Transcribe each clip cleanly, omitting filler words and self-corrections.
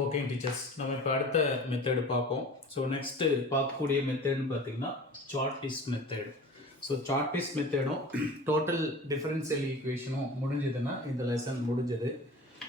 Okay teachers, நம்ம இப்போ அடுத்த மெத்தடு பார்ப்போம். ஸோ நெக்ஸ்ட்டு பார்க்கக்கூடிய மெத்தட்னு பார்த்தீங்கன்னா சார்பிட்ஸ் மெத்தட். ஸோ சார்பிட்ஸ் மெத்தடும் டோட்டல் டிஃபரன்ஷியல் ஈக்குவேஷனும் முடிஞ்சதுன்னா இந்த லெசன் முடிஞ்சது.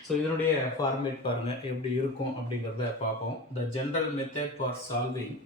ஸோ இதனுடைய ஃபார்மேட் பாருங்கள் எப்படி இருக்கும் அப்படிங்கிறத பார்ப்போம். The general method for solving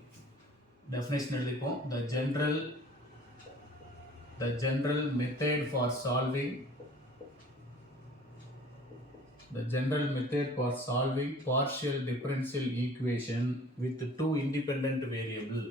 definition எழுதிப்போம். The general method for solving the general method for solving partial differential equation with two independent variable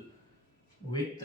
with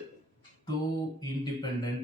two independent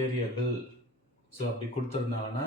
variable so அப்படி கொடுத்துருந்தாங்கன்னா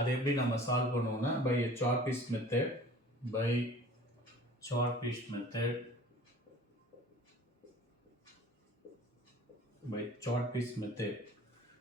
அதை எப்படி நம்ம சால்வ் பண்ணுவோம்னா by Charpit'S method.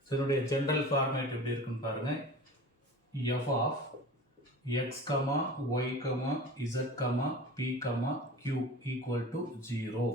ஸோ இதனுடைய general format எப்படி இருக்குன்னு பாருங்க. f of x, y, z, p, q equal to 0.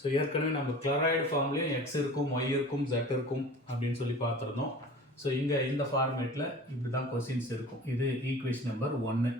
So ஏற்கனவே நம்ம கிளராய்டு ஃபார்ம்லேயும் x இருக்கும், y இருக்கும், z இருக்கும் அப்படின்னு சொல்லி பார்த்துருந்தோம். ஸோ இங்கே இந்த ஃபார்மேட்டில் இப்படி தான் கொஸ்டின்ஸ் இருக்கும். இது ஈக்குவேஷன் நம்பர் 1.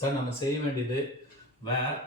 சார் நம்ம செய்ய வேண்டியது வேர்.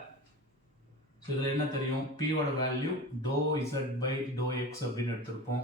ஸோ இதில் என்ன தெரியும், பியோட value doh z by doh x அப்படின்னு எடுத்திருப்போம்.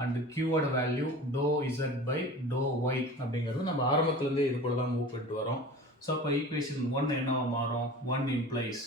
அண்டு கியூவோட value doh z by doh y அப்படிங்கிறது நம்ம ஆரம்பத்துலேருந்தே இது போல தான் மூவ் பண்ணிட்டு வரோம். ஸோ அப்போ ஈக்குவேஷன் 1 என்னவா மாறும், 1 இம்ப்ளைஸ்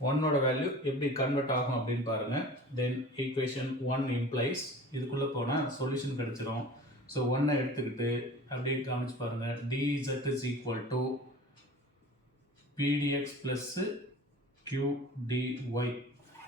1ஓட வேல்யூ எப்படி கன்வெர்ட் ஆகும் அப்படின்னு பாருங்கள். தென் ஈக்குவேஷன் 1 இம்ப்ளைஸ் இதுக்குள்ளே போனால் சொல்யூஷன் கிடச்சிரும். ஸோ 1 எடுத்துக்கிட்டு அப்படியே காமிச்சு பாருங்கள். Dz is equal to p dx plus q dy.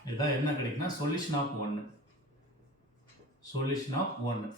இதுதான் என்ன கிடைக்குன்னா சொல்யூஷன் ஆஃப் 1.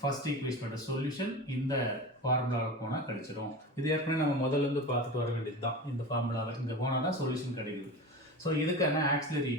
ஃபர்ஸ்ட் ஈக்குவேஷனோட சொல்யூஷன் இந்த ஃபார்முலாவில் போனால் கிடைச்சிடும். இது ஏற்கனவே நம்ம முதல்லேருந்து பார்த்துட்டு வர வேண்டியது தான். இந்த ஃபார்முலாவில் இங்கே போனால் தான் சொல்யூஷன் கிடைக்குது. ஸோ இதுக்கான ஆக்சிலரி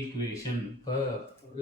ஈக்குவேஷன், இப்போ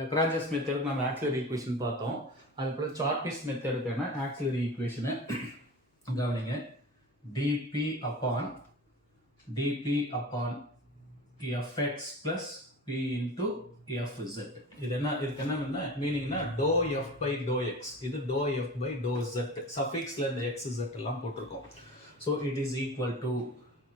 லக்ரான்ஜஸ் மெத்தடுக்கு நம்ம ஆக்சிலரி ஈக்குவேஷன் பார்த்தோம். அதுக்கப்புறம் சார்பிட்ஸ் மெத்தடுக்கான ஆக்சிலரி ஈக்குவேஷனை கவனிங்க. dp upon fx plus p into fz. இது என்ன, இதுக்கு என்ன மீனிங்னா doh f by to x, இது doh f by to z, சஃபிக்ஸில் இந்த x z எல்லாம் போட்டிருக்கோம். So it is equal to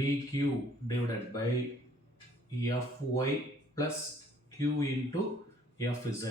dq divided by fy plus q into fz.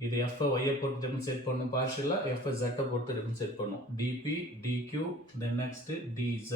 இது f y பொறுத்து டெமன்ஸ்ட்ரேட் பண்ணும் பார்ஷியலாக, f z பொறுத்து டெமன்ஸ்ட்ரேட் பண்ணும். dp dq then next dz.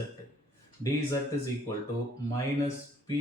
dz is equal to minus p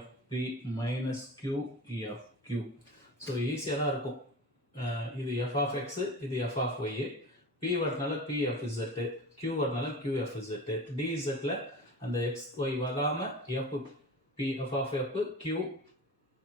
fp minus q fq. So ஈஸியாக தான் இருக்கும். இது f of x, இது f of y. p வரனால p f z, q வரனால q f z. dzல அந்த x y வராமல் f p f of f q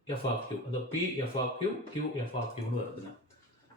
f of q, அந்த p f of q q f of qனு வருதுங்க.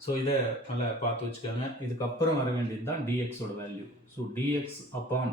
So இதை நல்லா பார்த்து வச்சுக்கோங்க. இதுக்கப்புறம் வர வேண்டியது தான் dxோட value. So dx upon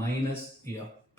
minus fp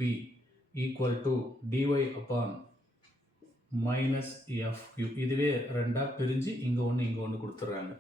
equal to dy upon minus fq. இதுவே ரெண்டா பிரிஞ்சு இங்க ஒன்று கொடுத்துறாங்க.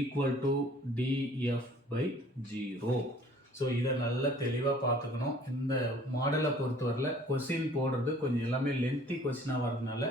equal to df by 0. So இதை நல்லா தெளிவாக பார்த்துக்கணும். இந்த மாடலை பொறுத்தவரையில் கொஸ்டின் போடுறது கொஞ்சம் எல்லாமே லென்த்தி கொஸ்டினாக வரதுனால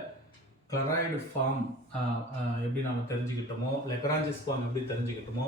கிளராய்டு ஃபார்ம் எப்படி நம்ம தெரிஞ்சுக்கிட்டோமோ, லெக்ரான்ஜஸ் ஃபார்ம் எப்படி தெரிஞ்சுக்கிட்டோமோ,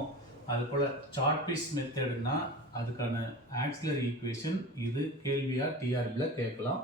அதுபோல் சார்பிட்ஸ் மெத்தடுனா அதுக்கான ஆக்சிலரி ஈக்குவேஷன் இது கேள்வியாக டிஆர்பியில் கேட்கலாம்.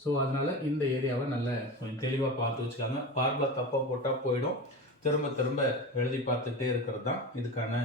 ஸோ அதனால் இந்த ஏரியாவை நல்லா கொஞ்சம் தெளிவாக பார்த்து வச்சுக்காங்க. பார்முலா தப்பாக போட்டால் போயிடும். திரும்ப எழுதி பார்த்துட்டே இருக்கிறது தான் இதுக்கான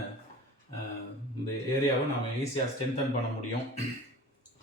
இந்த ஏரியாவை நாம் ஈஸியாக ஸ்ட்ரென்தன் பண்ண முடியும்.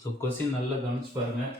ஸோ கொஸ்டின் நல்லா கவனிச்சு பாருங்கள்.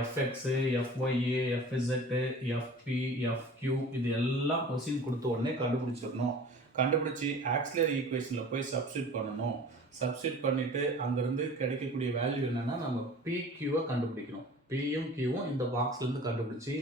எஃப்எக்ஸு, எஃப்ஒய்ஏ, எஃப்இசட்டு, எஃப்பி, எஃப்கியூ இது எல்லாம் கொஸ்டின் கொடுத்த உடனே கண்டுபிடிச்சிடணும். கண்டுபிடிச்சி ஆக்சிலரி ஈக்குவேஷனில் போய் சப்ஸ்டியூட் பண்ணணும். சப்ஸ்டியூட் பண்ணிவிட்டு அங்கேருந்து கிடைக்கக்கூடிய வேல்யூ என்னென்னா நம்ம பிக்யூவை கண்டுபிடிக்கணும். பியும் கியூவும் இந்த பாக்ஸ்லேருந்து கண்டுபிடிச்சி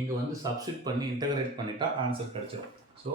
இங்கே வந்து சப்ஸ்டியூட் பண்ணி இன்டகிரேட் பண்ணிட்டா ஆன்சர் கிடச்சிடும். ஸோ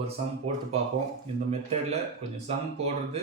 ஒரு சம் போட்டு பார்ப்போம். இந்த மெத்தடில் கொஞ்சம் சம் போடுறது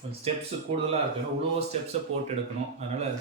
கொஞ்சம் ஸ்டெப்ஸு கூடுதலாக இருக்கணும். இவ்வளோ ஸ்டெப்ஸை போட்டு எடுக்கணும். அதனால்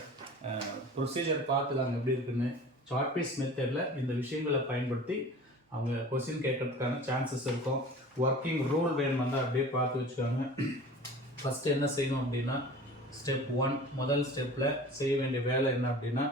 ப்ரொசீஜர் பார்த்துதாங்க எப்படி இருக்குன்னு. சார்பிட்ஸ் மெத்தடில் இந்த விஷயங்களை பயன்படுத்தி அவங்க கொஸ்டின் கேட்கறதுக்கான சான்சஸ் இருக்கும். ஒர்க்கிங் ரூல் வேணும் வந்தால் அப்படியே பார்த்து வச்சுக்கோங்க. ஃபஸ்ட்டு என்ன செய்யணும் அப்படின்னா, ஸ்டெப் 1 முதல் ஸ்டெப்பில் செய்ய வேண்டிய வேலை என்ன அப்படின்னா,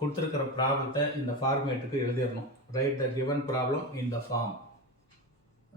கொடுத்துருக்கிற ப்ராப்ளத்தை இந்த ஃபார்மேட்டுக்கு எழுதிடணும். Write the given problem in the form.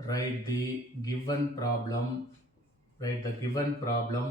Write the given problem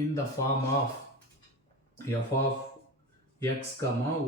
in the form of f of x,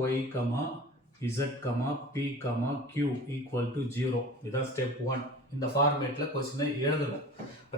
y, z, p, q equal to 0. இதுதான் ஸ்டெப் 1. இந்த ஃபார்மேட்டில் கொஸ்டினை எழுதணும்.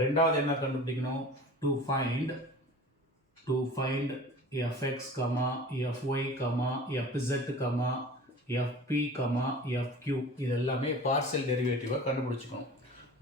ரெண்டாவது என்ன கண்டுபிடிக்கணும்? to find fx, fy, fz, fp, fq இது எல்லாமே பார்ஷியல் டெரிவேட்டிவை கண்டுபிடிச்சிக்கணும்.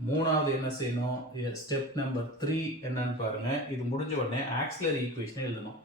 மூணாவது என்ன செய்யணும்? ஸ்டெப் நம்பர் 3 என்னன்னு பாருங்க. இது முடிஞ்ச உடனே ஆக்சிலரி ஈக்குவேஷனை எழுதணும்.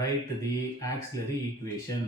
Right the auxiliary equation.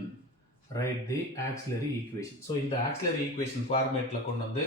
So இந்த ஆக்சிலரி ஈக்குவேஷன் ஃபார்மேட்டில் கொண்டு வந்து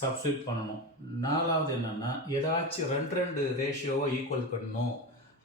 சப்ஸ்டியூட் பண்ணணும். நாலாவது என்னன்னா ஏதாச்சும் ரெண்டு ரேஷியோவை ஈக்குவல் பண்ணணும்.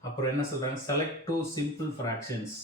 அப்புறம் என்ன சொல்கிறாங்க? Select two simple fractions.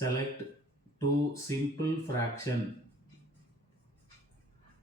Select two simple fraction.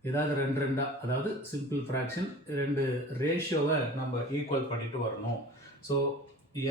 ஏதாவது ரெண்டா, அதாவது சிம்பிள் ஃப்ராக்ஷன் ரெண்டு ரேஷியோவை நம்ம ஈக்குவல் பண்ணிட்டு வரணும். ஸோ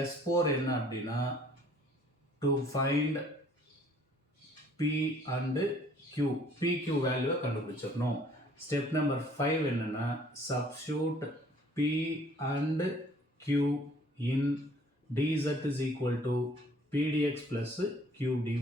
S4 என்ன அப்படின்னா to find P and Q, PQ வேல்யூவை கண்டுபிடிச்சிடணும். ஸ்டெப் நம்பர் 5 என்னன்னா substitute P and Q in dz is equal to pdx plus qdy.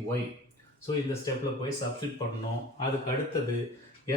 So இந்த ஸ்டெப்பில் போய் சப்ஸ்டியூட் பண்ணணும். அதுக்கு அடுத்தது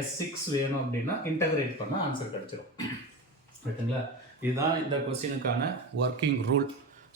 S6 வேணும் அப்படின்னா இன்டகிரேட் பண்ண ஆன்சர் கிடச்சிடும். ரைட்டுங்களா? இதுதான் இந்த கொஸ்டினுக்கான ஒர்க்கிங் ரூல்.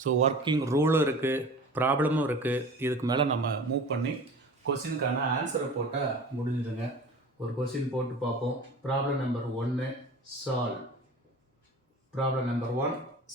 ஸோ ஒர்க்கிங் ரூலும் இருக்குது, ப்ராப்ளமும் இருக்குது. இதுக்கு மேலே நம்ம மூவ் பண்ணி கொஸ்டினுக்கான ஆன்சரை போட்டால் முடிஞ்சுதுங்க. ஒரு கொஸ்டின் போட்டு பார்ப்போம். Problem number 1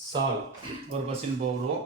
solve. ஒரு கொஸ்டின் போடுவோம்.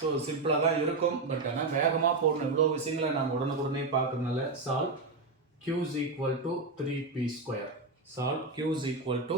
ஸோ சிம்பிளாக தான் இருக்கும், பட் ஆனால் வேகமாக போடணும். இவ்வளோ விஷயங்களை நம்ம உடனுக்குடனே பார்க்கறதுனால solve q is equal to 3p square. q is equal to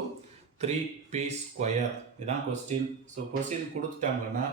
3p square. இதான் கொஸ்டின். ஸோ கொஸ்டின் கொடுத்துட்டாங்கன்னா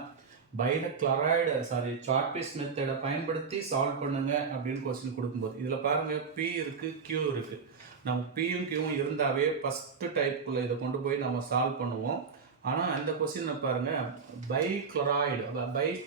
Charpit'S மெத்தடை பயன்படுத்தி சால்வ் பண்ணுங்க அப்படின்னு கொஸ்டின் கொடுக்கும்போது இதில் பாருங்கள் p இருக்குது, q இருக்குது. நம்ம pயும் qவும் இருந்தாவே ஃபஸ்ட்டு டைப்புக்குள்ளே இதை கொண்டு போய் நம்ம சால்வ் பண்ணுவோம். ஆனால் அந்த கொஸ்டினை பாருங்கள் பை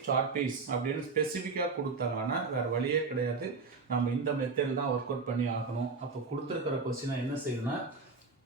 Charpit'S அப்படின்னு ஸ்பெசிஃபிக்காக கொடுத்தாங்கன்னா வேறு வழியே கிடையாது. நம்ம இந்த மெத்தடில் தான் ஒர்க் அவுட் பண்ணி ஆகணும். அப்போ கொடுத்துருக்கிற கொஸ்டினை என்ன செய்யணும்னா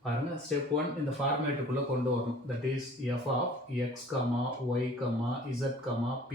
பாருங்கள், ஸ்டெப் 1 இந்த ஃபார்மேட்டுக்குள்ளே கொண்டு வரணும். That is f of x, y, z, p,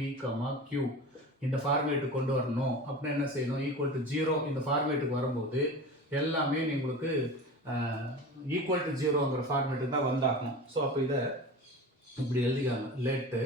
q இந்த ஃபார்மேட்டுக்கு கொண்டு வரணும். அப்படின்னா என்ன செய்யணும்? ஈக்குவல் டு 0 இந்த ஃபார்மேட்டுக்கு வரும்போது எல்லாமே உங்களுக்கு ஈக்குவல் டு 0ங்கிற ஃபார்மேட்டுக்கு தான் வந்தாகணும். ஸோ அப்போ இதை இப்படி எழுதிக்காங்க. Laddu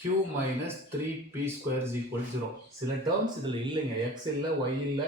q minus 3p square is equal to 0. சில டேர்ம்ஸ் இதில் இல்லைங்க. x இல்லை, y இல்லை,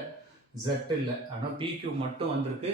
z இல்லை. ஆனால் pq மட்டும் வந்திருக்கு.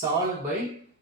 சால்வ் பை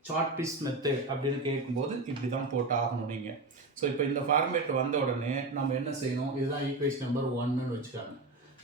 Charpit'S மெத்தட் அப்படின்னு கேட்கும்போது இப்படி தான் போட்டு ஆகணும் நீங்கள். ஸோ இப்போ இந்த ஃபார்மேட் வந்த உடனே நம்ம என்ன செய்யணும்? இதுதான் ஈக்குவேஷன் நம்பர் 1ன்னு வச்சுக்காங்க.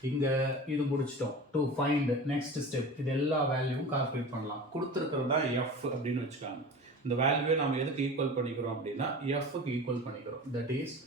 இங்கே இது முடிச்சிட்டோம். டு ஃபைண்ட் நெக்ஸ்ட் ஸ்டெப் இது எல்லா வேல்யூவும் கால்குலேட் பண்ணலாம். கொடுத்துருக்கிறது தான் எஃப் அப்படின்னு வச்சுக்காங்க. இந்த வேல்யூவை நம்ம எதுக்கு ஈக்குவல் பண்ணிக்கிறோம் அப்படின்னா எஃப்க்கு ஈக்குவல் பண்ணிக்கிறோம். That is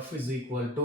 f is equal to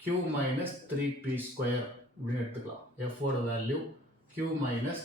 q minus 3p square அப்படின்னு எடுத்துக்கலாம். f ஓட value q minus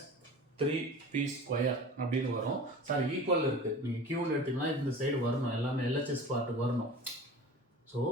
3p square அப்படின்னு வரும். சார் ஈக்குவல் இருக்குது, நீங்கள் qன்னு எடுத்துக்கலாம், இந்த சைடு வரணும், எல்லாமே LHS பார்ட்டுக்கு வரணும். So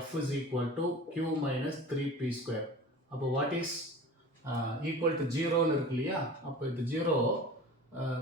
f is equal to q minus 3p square. அப்போ வாட் இஸ் ஈக்குவல் டு 0ன்னு இருக்கு இல்லையா? அப்போ இது 0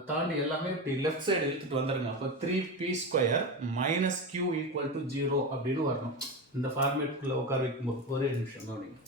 தாண்டி எல்லாமே இப்படி லெஃப்ட் சைடு எடுத்துகிட்டு வந்துடுங்க. அப்போ 3p square minus q equal to 0 அப்படின்னு வரணும். இந்த ஃபார்மேட்டுக்குள்ளே உட்கார வைக்கும்போது ஒரே நிமிஷம் தான் நீங்கள்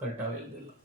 கரெக்டாக எழுதிடலாம்.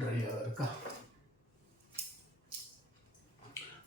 ட்ரையாக இருக்கா?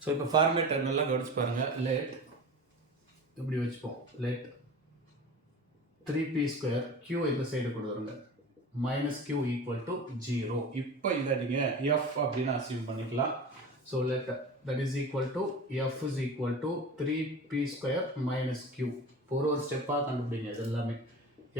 ஸோ இப்போ ஃபார்மேட்டை நல்லா கவனிச்சு பாருங்கள். லெட் இப்படி வச்சுப்போம். லெட் 3p square q இந்த சைடு கொண்டு வருங்க. minus q equal to 0. இப்போ இதை நீங்கள் f அப்படின்னு அசியூம் பண்ணிக்கலாம். So let that is equal to f is equal to 3p square minus q. ஒரு ஸ்டெப்பாக கண்டுபிடிங்க. இது எல்லாமே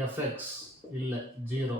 fx இல்லை 0,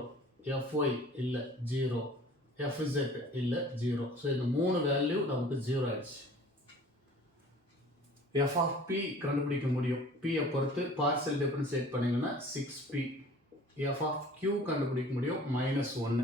fy இல்லை 0, fz இல்லை 0. ஸோ இந்த 3 வேல்யூ நமக்கு 0 ஆயிடுச்சு. f of p கண்டுபிடிக்க முடியும். p பொறுத்து பார்சல் டிஃபரன்ஷியேட் பண்ணிங்கன்னா 6p. f of q கண்டுபிடிக்க முடியும் -1.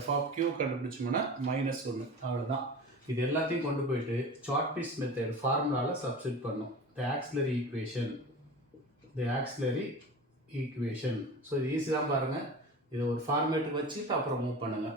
f of q கண்டுபிடிச்சோம்னா -1. அவ்வளோதான். இது எல்லாத்தையும் கொண்டு போயிட்டு Charpit'S மெத்தட் ஃபார்முலாவில் சப்ஸ்டிட் பண்ணோம். the auxiliary equation. So இது ஈஸி தான் பாருங்க. இது ஒரு ஃபார்மேட்டுக்கு வச்சுட்டு அப்புறம் மூவ் பண்ணுங்க.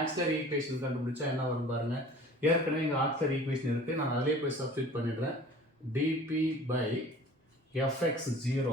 ஆக்சிலரி ஈக்குவேஷன் கண்டுபிடிச்சா என்ன வரும் பாருங்க. ஏற்கனவே இங்கே ஆக்சிலரி ஈக்குவேஷன் இருக்குது, நான் அதிலே போய் சப்ஸ்டியூட் பண்ணிடுறேன். dp by fx0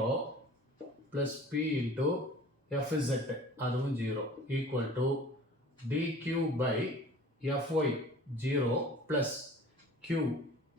plus p into fz அதுவும் 0 equal to dq by fy0 plus q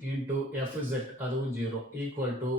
into fz அதுவும் 0 equal to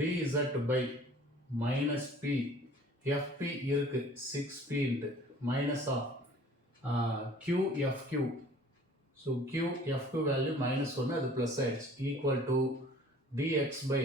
dz by minus p fp இருக்கு 6p into minus of qfq. So qfq value minus 1 அது plus ஆயிடுச்சு equal to dx by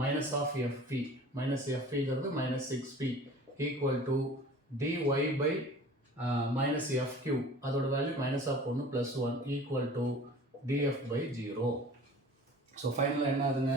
minus of fp minus fp ங்கிறது minus 6p equal to dy by minus fq அதோட value minus of 1 plus 1 equal to df by 0. So ஃபைனலாக என்ன ஆகுதுங்க,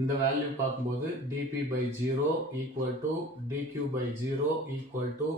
இந்த value பார்க்கும்போது dp by 0 equal to dq by 0 equal to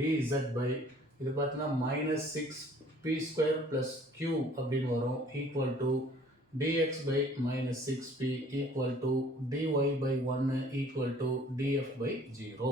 dz by இது பார்த்தீங்கன்னா minus 6p square plus q அப்படின்னு வரும் equal to dx by minus 6p equal to dy by 1 equal to df by 0.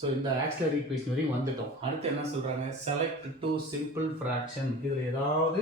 So இந்த auxiliary equation வரையும் வந்துட்டோம். அடுத்து என்ன சொல்கிறாங்க, செலக்ட் டூ சிம்பிள் ஃப்ராக்ஷன். இதில் ஏதாவது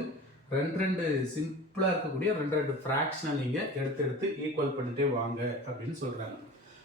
ரெண்டு சிம்பிளாக இருக்கக்கூடிய ரெண்டு ஃப்ராக்ஷனை நீங்கள் எடுத்து ஈக்குவல் பண்ணிட்டே வாங்க அப்படின்னு சொல்கிறாங்க.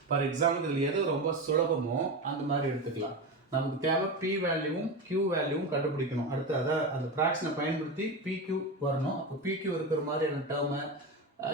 ஃபார் எக்ஸாம்பிள் இதில் எது ரொம்ப சுலபமோ அந்த மாதிரி எடுத்துக்கலாம். நமக்கு தேவை பி வேல்யூவும் கியூ வேல்யூவும் கண்டுபிடிக்கணும். அடுத்து அதான் அந்த ஃப்ராக்ஷனை பயன்படுத்தி பிக்யூ வரணும். அப்போ பிக்யூ இருக்கிற மாதிரியான டேர்மை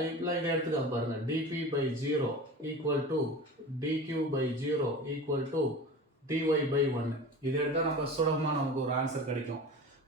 இப்பெல்லாம் இதை எடுத்துக்க பாருங்கள். Dp by 0 equal to dq by 0 equal to dy by 1. இதை எடுத்தால் நம்ம சுலபமாக நமக்கு ஒரு ஆன்சர் கிடைக்கும்.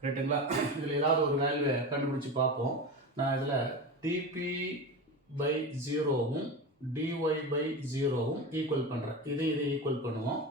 ரைட்டுங்களா? இதில் ஏதாவது ஒரு வேல்யூவை கண்டுபிடிச்சி பார்ப்போம். நான் இதில் டிபி பை 0வும் டிஒய் பை 0வும் ஈக்குவல் பண்ணுறேன். இதை ஈக்குவல் பண்ணுவோம்.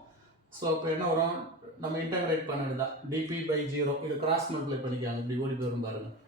ஸோ அப்போ என்ன வரும், நம்ம இன்டகிரேட் பண்ணது தான். டிபி பை 0 இது கிராஸ் மல்டிப்ளை பண்ணிக்காங்க, இப்படி ஓடி போயிடும் பாருங்கள்.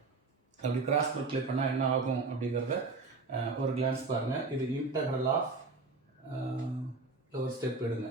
அப்படி கிராஸ் மல்டிப்ளை பண்ணால் என்ன ஆகும் அப்படிங்கிறத ஒரு கிளான்ஸ் பாருங்கள். இது இன்டகிரல் ஆஃப் ஒரு ஸ்டெப் எடுங்க.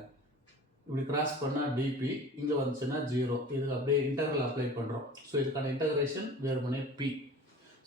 இப்படி கிராஸ் பண்ணால் டிபி, இங்கே வந்துச்சுன்னா 0. இது அப்படியே இன்டகிரல் அப்ளை பண்ணுறோம். ஸோ இதுக்கான இன்டகிரேஷன் வேறுமனே பி.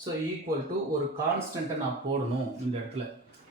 ஸோ ஈக்குவல் டு ஒரு கான்ஸ்டண்ட்டை நான் போடணும் இந்த இடத்துல.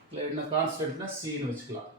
இல்லை என்ன கான்ஸ்டன்ட்னா சின்னு வச்சுக்கலாம்.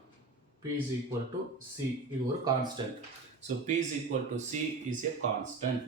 p is equal to c. இது ஒரு constant. So p is equal to c is a constant.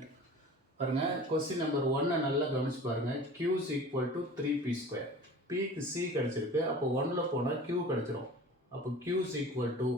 பாருங்க, கொஸ்டின் நம்பர் 1 நல்லா கவனிச்சு பாருங்க. q is equal to 3p square. pக்கு c கிடைச்சிருக்கு, அப்போ 1ல போனால் q கிடைச்சிரும். அப்போ q is equal to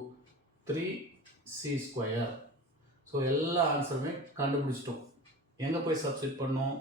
3c square. So எல்லா ஆன்சருமே கண்டுபிடிச்சிட்டோம். எங்கே போய் சப்ஸ்டிட் பண்ணணும்,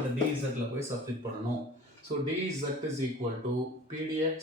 இந்த dz போய் சப்ஸ்டிட் பண்ணணும். So dz is equal to pdx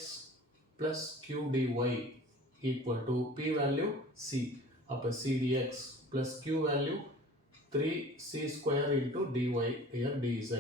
plus qdy equal to p value c. அப்போ c dx plus q value 3c square into dy here dz.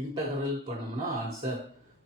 integral பண்ணோம்னா answer.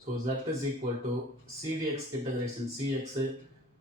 So z is equal to c dx integration cx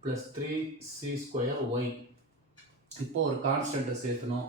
plus 3c square y. இப்போ ஒரு கான்ஸ்டன்ட்டை சேர்த்தணும்.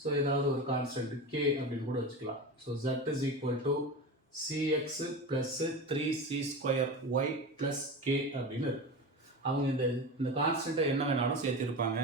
So ஏதாவது ஒரு constant k அப்படின்னு கூட வச்சுக்கலாம். So z is equal to cx plus 3c square y plus k அப்படின்னு இருக்கு. அவங்க இந்த கான்ஸ்டண்ட்டை என்ன வேணாலும் சேர்த்துருப்பாங்க.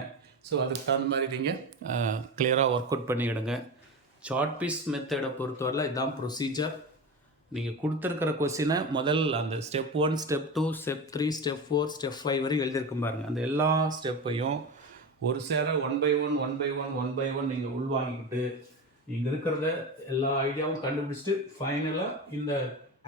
ஸோ அதுக்கு தகுந்த மாதிரி நீங்கள் கிளியராக ஒர்க் அவுட் பண்ணிவிடுங்க. சார்ட்பிட்ஸ் மெத்தடை பொறுத்தவரை இதுதான் ப்ரொசீஜர். நீங்கள் கொடுத்துருக்கிற கொஸ்டினை முதல் அந்த step 1 step 2 step 3 step 4 step 5 வரை எழுதியிருக்கும் பாருங்கள். அந்த எல்லா ஸ்டெப்பையும் ஒரு சேர 1 by 1 நீங்கள் உள்வாங்கிக்கிட்டு இங்கே இருக்கிறத எல்லா ஐடியாவும் கண்டுபிடிச்சிட்டு ஃபைனலாக இந்த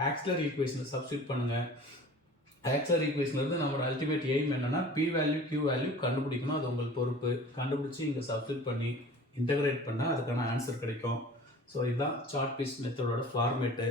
ஆக்சிலரி ஈக்குவேஷனை சப்ஸ்டியூட் பண்ணுங்கள். ஆக்சிலரி ஈக்குவேஷன்லேருந்து நம்மளோட அல்டிமேட் எய்ம் என்னென்னா பி வேல்யூ கியூ வேல்யூ கண்டுபிடிக்கணும். அது உங்களுக்கு பொறுப்பு. கண்டுபிடிச்சி இங்கே சப்ஸ்டியூட் பண்ணி இன்டகிரேட் பண்ணால் அதுக்கான ஆன்சர் கிடைக்கும். ஸோ இதுதான் சார்ட்பிட்ஸ் மெத்தடோட ஃபார்மேட்டு.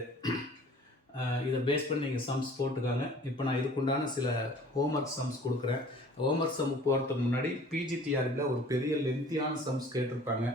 இதை பேஸ் பண்ணி நீங்கள் சம்ஸ் போட்டுக்காங்க. இப்போ நான் இதுக்குண்டான சில ஹோம்ஒர்க் சம்ஸ் கொடுக்குறேன். ஹோம்ஒர்க் சம்முக்கு போகிறதுக்கு முன்னாடி பிஜிடிஆரில் ஒரு பெரிய லென்த்தியான சம்ஸ் கேட்டிருப்பாங்க.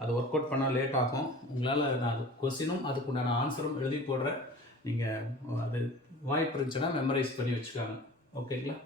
அதை ஒர்க் அவுட் பண்ணால் லேட் ஆகும். உங்களால் நான் அது கொஸ்டினும் அதுக்குண்டான ஆன்சரும் எழுதி போடுறேன். நீங்கள் அது வாய்ப்பு இருந்துச்சுன்னா மெமரைஸ் பண்ணி வச்சுக்காங்க. ஓகேங்களா?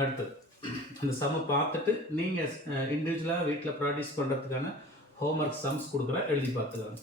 அடுத்து அந்த சம்மை பார்த்துட்டு நீங்கள் இண்டிவிஜுவலாக வீட்டில் ப்ராக்டிஸ் பண்ணுறதுக்கான ஹோம்ஒர்க் சம்ஸ் கொடுக்குறேன், எழுதி பார்த்துக்காங்க.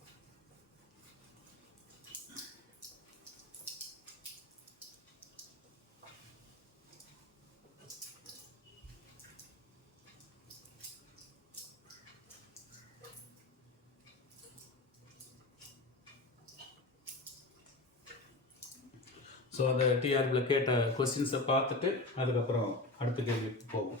ஸோ அந்த டிஆர்பியில் கேட்ட கொஸ்டின்ஸை பார்த்துட்டு அதுக்கப்புறம் அடுத்த கேள்விக்கு போகும்.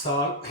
சால்வ்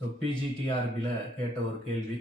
ஸோ பிஜிடிஆர்பியில் கேட்ட ஒரு கேள்வி.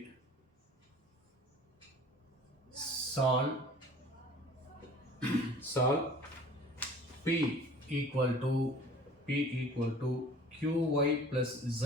Solve P equal to QY plus Z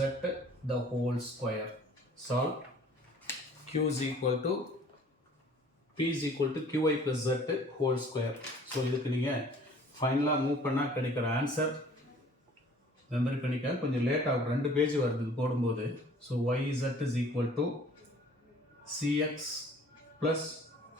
the whole square. Solve Q is equal to P is equal to QY plus Z whole square. So இதுக்கு நீங்கள் ஃபைனலாக மூவ் பண்ணால் கிடைக்கிற ஆன்சர் மெமரி பண்ணிக்க கொஞ்சம் லேட் ஆகும், 2 பேஜ் வருது போடும்போது. So YZ is equal to CX plus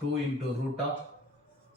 2 into root of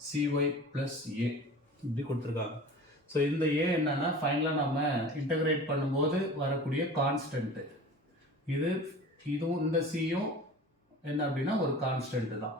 CY plus A இப்படி கொடுத்துருக்காங்க. ஸோ இந்த ஏ என்னன்னா ஃபைனலாக நம்ம இன்டகிரேட் பண்ணும்போது வரக்கூடிய கான்ஸ்டன்ட்டு. இதுவும் இந்த சியும் என்ன அப்படின்னா ஒரு கான்ஸ்டன்ட்டு தான்.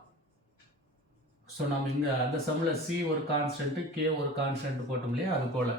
ஸோ நம்ம இங்கே அந்த சம்மில் சி ஒரு கான்ஸ்டன்ட்டு, கே ஒரு கான்ஸ்டன்ட் போட்டோம் இல்லையா, அது போல்.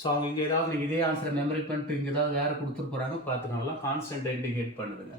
ஸோ அவங்க இங்கே ஏதாவது நீங்கள் இதே ஆன்சரை மெமரி பண்ணிட்டு இங்கே ஏதாவது வேறு கொடுத்துட்டு போகிறாங்க பார்த்துக்கலாம், கான்ஸ்டன்ட்டை இண்டிகேட் பண்ணுதுங்க.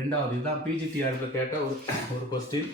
ரெண்டாவது இதுதான் பிஜிடிஆரில் கேட்ட ஒரு கொஸ்டின்.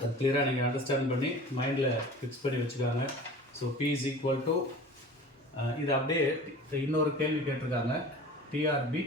அது கிளியராக நீங்கள் அண்டர்ஸ்டாண்ட் பண்ணி மைண்டில் ஃபிக்ஸ் பண்ணி வச்சுக்காங்க. So P is equal to இது அப்படியே இன்னொரு கேள்வி கேட்டிருக்காங்க. டிஆர்பி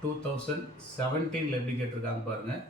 2017 எப்படி கேட்டிருக்காங்க பாருங்கள்.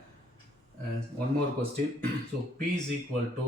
One more question. So P is equal to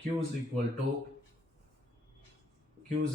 Q is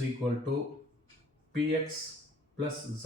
equal to PX plus Z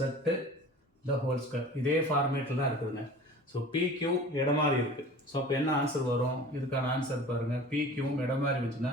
the whole square. இதே ஃபார்மேட்டில் தான் இருக்குதுங்க. ஸோ PQ இடம் மாதிரி இருக்குது. ஸோ அப்போ என்ன ஆன்சர் வரும்? இதுக்கான ஆன்சர் பாருங்கள். PQவும் இடம் மாதிரி இருந்துச்சுன்னா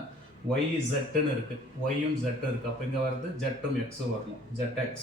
YZன்னு இருக்குது, Yயும் Z இருக்குது. அப்போ இங்கே வருது Zம் Xம் வரணும். ZX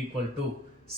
ஈக்குவல் டு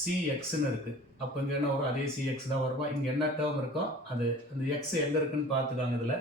CXன்னு இருக்குது. அப்போ இங்கே என்ன வரும்? அதே CX தான் வருமா? இங்கே என்ன டேர்ம் இருக்கோ அது அந்த X எங்கே இருக்குதுன்னு பார்த்துக்காங்க. இதில்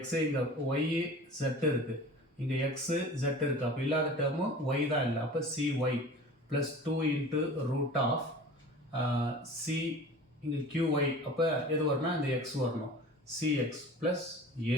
X இங்கே YZ இருக்குது, இங்கே XZ இருக்குது. அப்போ இல்லாத டேர்மும் Y தான் இல்லை. அப்போ CY plus 2 into root of C இங்கே QY. அப்போ எது வரணும்னா இந்த X வரணும். CX ப்ளஸ்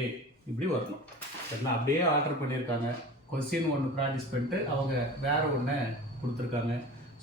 A இப்படி வரணும். சரிங்களா? அப்படியே ஆல்டர் பண்ணியிருக்காங்க. கொஸ்டின் ஒன்று ப்ராக்டிஸ் பண்ணிட்டு அவங்க வேறு ஒன்று கொடுத்துருக்காங்க.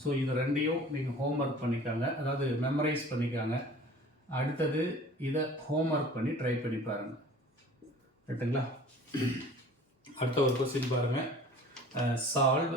ஸோ இது ரெண்டையும் நீங்கள் ஹோம்ஒர்க் பண்ணிக்காங்க, அதாவது மெமரைஸ் பண்ணிக்காங்க. அடுத்தது இதை ஹோம்ஒர்க் பண்ணி ட்ரை பண்ணி பாருங்கள். ரைட்டுங்களா? அடுத்த ஒரு கொஸ்டின் பாருங்கள். Solve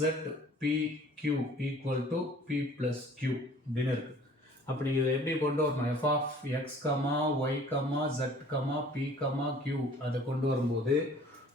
ZPQ equal to P plus Q அப்படின்னு இருக்குது. அப்படி இதை எப்படி கொண்டு வரணும்? f of x, y, z, p, q அதை கொண்டு வரும்போது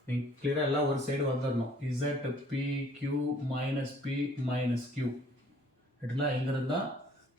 நீங்கள் கிளியராக எல்லாம் ஒரு சைடு வந்துடணும். ZPQ minus P minus Q. ரைட்டுங்களா? இங்கிருந்து தான்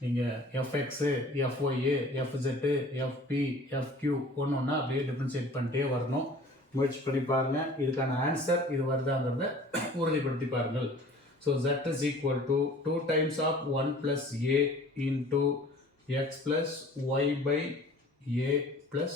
நீங்கள் fx, fy, fz, fp, fq ஒன்று ஒன்றா அப்படியே டிஃப்ரென்ஷியேட் பண்ணிட்டே வரணும். முயற்சி பண்ணி பாருங்கள். இதுக்கான ஆன்சர் இது வருதாங்கிறத உறுதிப்படுத்தி பாருங்கள். So z is equal to 2 times of 1 plus a into x plus y by a plus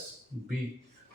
b.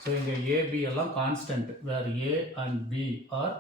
So இங்கே a, b எல்லாம் கான்ஸ்டன்ட், வேறு a and b are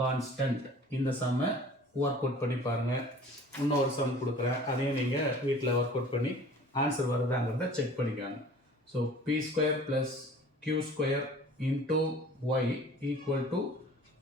constant. இந்த சம்மை ஒர்க் அவுட் பண்ணி பாருங்கள். இன்னொரு சம் கொடுக்குறேன், அதையும் நீங்கள் வீட்டில் ஒர்க் அவுட் பண்ணி ஆன்சர் வருதாங்கிறத செக் பண்ணிக்காங்க. So p square plus q square into y equal to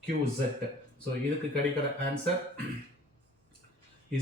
qz. So இதுக்கு கிடைக்கிற answer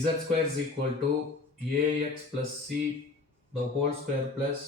z square is equal to ax plus c the whole square plus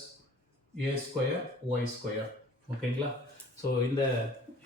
a square y square. ஓகேங்களா? So இந்த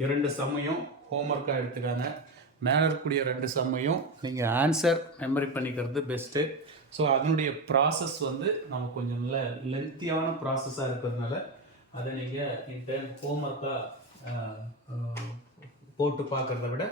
2 சம்மையும் ஹோம்ஒர்க்காக எடுத்துக்காங்க. மேலே இருக்கக்கூடிய 2 சம்மையும் நீங்கள் answer memory பண்ணிக்கிறது best. So அதனுடைய process வந்து நம்ம கொஞ்சம் நல்ல லென்த்தியான ப்ராசஸாக இருக்கிறதுனால அதை நீங்கள் இன்டர்ன் ஹோம்ஒர்க்காக போட்டு பார்க்குறத விட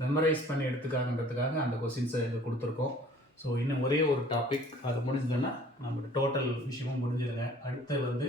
மெமரைஸ் பண்ணி எடுத்துக்காங்கன்றதுக்காக அந்த கொஸ்டின்ஸை இது கொடுத்துருக்கோம். ஸோ இன்னும் ஒரே ஒரு டாபிக் அது முடிஞ்சதுன்னா நம்மளோட டோட்டல் விஷயமும் முடிஞ்சிடுங்க. அடுத்து வந்து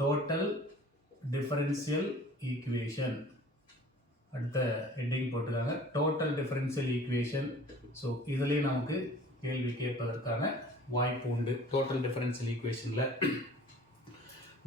டோட்டல் டிஃபரன்ஷியல் ஈக்குவேஷன். அடுத்த ஹெட்டிங் போட்டுக்காங்க டோட்டல் டிஃபரன்ஷியல் ஈக்குவேஷன். ஸோ இதுலேயும் நமக்கு கேள்வி கேட்பதற்கான வாய்ப்பு உண்டு. டோட்டல் டிஃபரன்ஷியல் ஈக்குவேஷனில்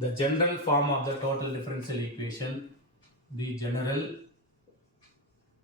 the general form of the total differential equation,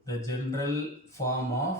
the general form of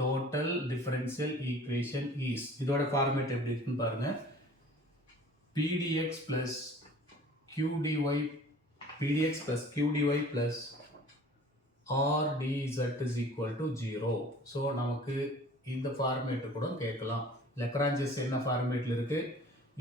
total differential equation is, இதோட ஃபார்மேட் எப்படி இருக்குன்னு பாருங்க. pdx plus qdy plus or dz is equal to 0. So நமக்கு இந்த ஃபார்மேட்டு கூட கேட்கலாம். லெக்ரான்ஜஸ் என்ன ஃபார்மேட்டில் இருக்குது,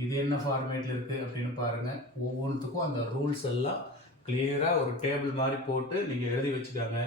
இது என்ன ஃபார்மேட்டில் இருக்குது அப்படின்னு பாருங்கள். ஒவ்வொன்றுத்துக்கும் அந்த ரூல்ஸ் எல்லாம் கிளியராக ஒரு டேபிள் மாதிரி போட்டு நீங்கள் எழுதி வச்சுக்காங்க.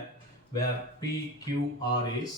where PQR is,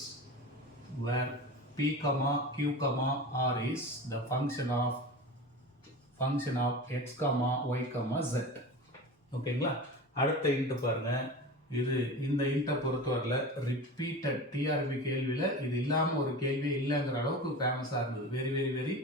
where P, Q, R is the function of x, y, z. ஓகேங்களா? அடுத்த இன்ட்டு பாருங்கள். இது இந்த இன்ட்டை பொறுத்தவரையில் ரிப்பீட்டட் டிஆர்பி கேள்வியில் இது இல்லாமல் ஒரு கேள்வி இல்லைங்கிற அளவுக்கு ஃபேமஸாக இருந்தது. வெரி வெரி வெரி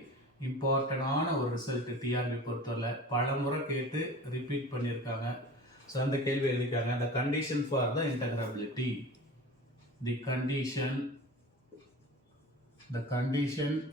இம்பார்ட்டண்டான ஒரு ரிசல்ட் டிஆர்பி பொறுத்தவரையில் பல முறை கேட்டு ரிப்பீட் பண்ணியிருக்காங்க. ஸோ அந்த கேள்வி எழுதிக்காங்க. the condition for the integrability, the condition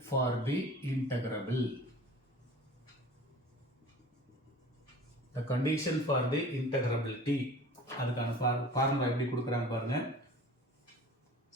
for the integrable, the condition for the integrability, அதுக்கான ஃபார்முலா எப்படி கொடுக்குறாங்க பாருங்க.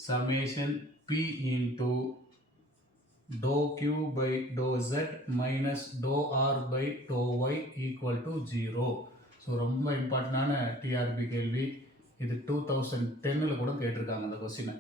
summation p into dou q by dou z minus dou r by dou y equal to 0. So ரொம்ப இம்பார்ட்டண்டான TRP கேள்வி இது. 2010 கூட கேட்டிருக்காங்க அந்த கொஸ்டினை,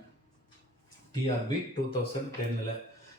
டிஆர்பி 2010.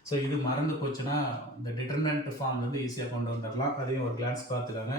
ஸோ இது மறந்து போச்சுன்னா இந்த டிட்டர்மினன்ட் ஃபார்ம் வந்து ஈஸியாக கொண்டு வந்துடலாம். அதையும் ஒரு கிளான்ஸ் பார்த்துக்காங்க.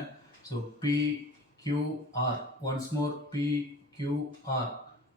So PQR, once more PQR,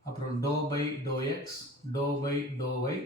அப்புறம் doh by doh x, doh by doh y,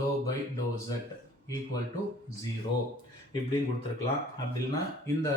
doh by doh z equal to 0 இப்படின்னு கொடுத்துருக்கலாம். அப்படி இல்லைன்னா இந்த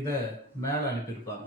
இதை மேலே அனுப்பியிருப்பாங்க.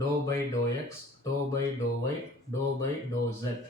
Doh by doh x, doh by doh y, doh by doh z.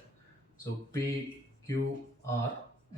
So PQR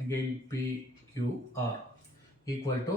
again PQR equal to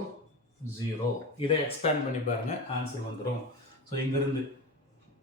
0. இதை expand பண்ணி பாருங்கள், ஆன்சர் வந்துடும். ஸோ இங்கேருந்து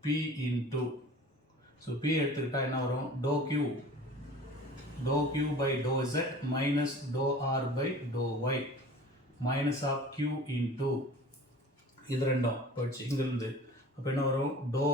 P into, ஸோ P எடுத்துக்கிட்டால் என்ன வரும், டோ Q by to Z minus டோ R by to Y minus of Q into இது ரெண்டும் போயிடுச்சு இங்கேருந்து. அப்போ என்ன வரும், டோ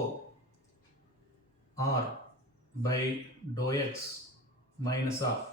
R by to X minus of,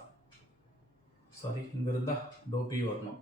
sorry இங்கே இருந்தால் டோ P வரணும்,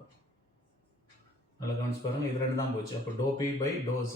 நல்லா கவனிச்சு பாருங்கள். இது ரெண்டு தான் போச்சு. அப்போ doh P by to Z,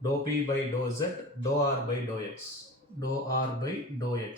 doh P by to Z, doh R by to X, doh R by to X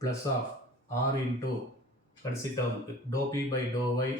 plus of R into கடைசி டேர்முக்கு doh P by to Y,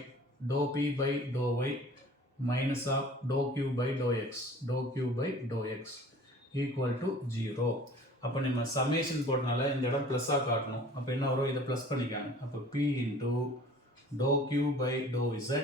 doh P by to Y minus of to Q by to X, doh Q by to X equal to 0. அப்போ நம்ம summation போட்டனால இந்த இடம் ப்ளஸ்ஸாக காட்டணும். அப்போ என்ன வரும், இதை ப்ளஸ் பண்ணிக்காங்க. அப்போ P into டோ Q by to Z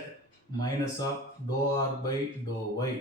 minus of டோ R by to Y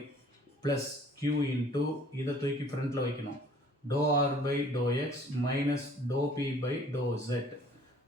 plus Q into இதை தூக்கி ஃப்ரண்ட்டில் வைக்கணும், டோ R by to X minus டோ P by to Z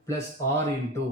plus R into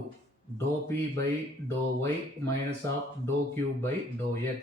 டோ P by to Y minus of to Q by to X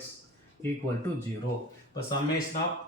equal to 0. இப்போ summation of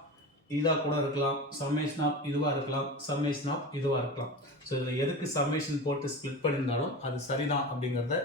இதாக கூட இருக்கலாம், சம்மேஷன் ஆஃப் இதுவாக இருக்கலாம், சம்மேஷன் ஆஃப் இதுவாக இருக்கலாம். ஸோ இதில் எதுக்கு சம்மேஷன் போட்டு ஸ்ப்ளிட் பண்ணியிருந்தாலும் அது சரிதான் அப்படிங்கிறத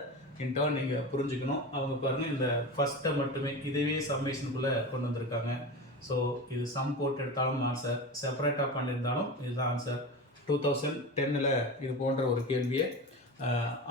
இன்டர்ன் நீங்கள் புரிஞ்சுக்கணும். அவங்க பாருங்கள், இந்த ஃபஸ்ட்டை மட்டுமே இதுவே சம்மேஷனுக்குள்ளே கொண்டு வந்திருக்காங்க. ஸோ இது சம் போட்டு எடுத்தாலும் ஆன்சர், செப்பரேட்டாக பண்ணியிருந்தாலும் இதுதான் ஆன்சர். 2010 இது போன்ற ஒரு கேள்வியை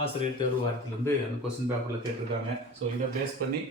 ஆசிரியர் தேர்வு வாரத்திலேருந்து அந்த கொஸ்டின் பேப்பரில் கேட்டிருக்காங்க. ஸோ இதை பேஸ் பண்ணி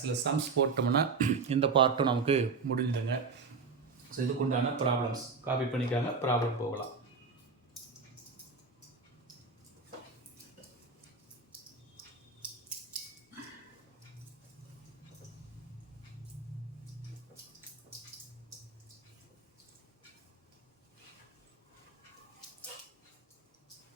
சில சம்ஸ் போட்டோம்னா இந்த பார்ட்டும் நமக்கு முடிஞ்சுதுங்க. ஸோ இதுக்குண்டான ப்ராப்ளம்ஸ் காப்பி பண்ணிக்காங்க, ப்ராப்ளம் போகலாம்.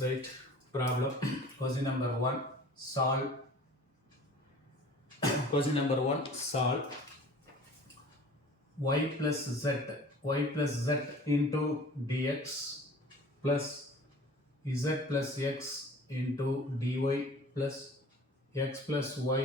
Right, problem. Question number 1, solve. Question number 1, solve y plus z into dx plus z plus x into dy plus x plus y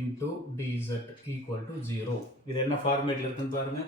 into dz equal to 0. இது என்ன ஃபார்மேட்டில் இருக்குன்னு பாருங்க.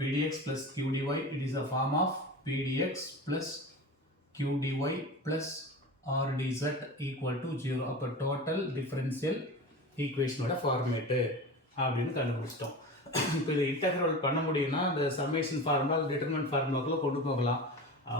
pdx plus qdy, it is a form of pdx plus qdy plus rdz equal to 0. அப்போ total differential ஈக்குவேஷனோட format அப்படின்னு கண்டுபிடிச்சிட்டோம். இப்போ இதை இன்டெக்ரல் பண்ண முடியும்னா அந்த சம்மேஷன் ஃபார்முலா டிட்டர்மெண்ட் ஃபார்முலாக்குள்ளே கொண்டு போகலாம்.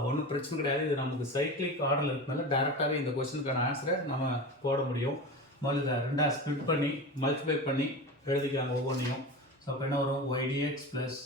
ஒன்றும் பிரச்சனை கிடையாது. இது நமக்கு சைக்ளிக் ஆர்டரில் இருக்கனால டேரெக்டாகவே இந்த கொஸ்டினுக்கான ஆன்சரை நம்ம போட முடியும். முதல்ல ரெண்டாக ஸ்ப்ளிட் பண்ணி மல்டிப்ளை பண்ணி எழுதிக்காங்க ஒவ்வொன்றையும். ஸோ அப்போ என்ன வரும், y dx plus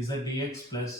z dx plus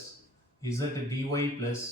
z dy plus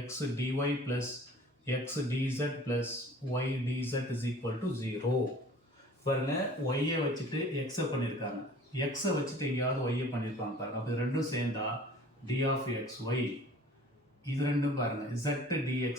X dy plus x dz plus y dz is equal to 0. பாருங்க, ஒய்யை வச்சுட்டு எக்ஸை பண்ணியிருக்காங்க, எக்ஸை வச்சுட்டு எங்கேயாவது ஒய்யை பண்ணியிருப்பாங்க பாருங்க. அப்போ ரெண்டும் சேர்ந்தா டி ஆஃப் எக்ஸ் ஒய், இது ரெண்டும் பாருங்க z dx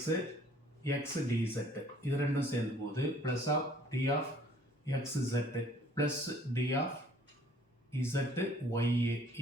x dz, இது ரெண்டும் சேர்ந்து போது plus of D of X z plus D of z y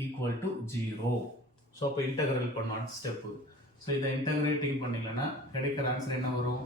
equal to 0. So அப்போ இன்டகிரல் பண்ணோம் அடுத்த ஸ்டெப்பு. ஸோ இதை இன்டகிரேட்டிங் பண்ணிங்கன்னா கிடைக்கிற ஆன்சர் என்ன வரும்,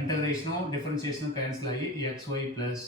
இன்டகிரேஷனும் டிஃபரன்சியேஷனும் கேன்சல் ஆகி xy plus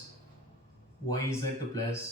yz plus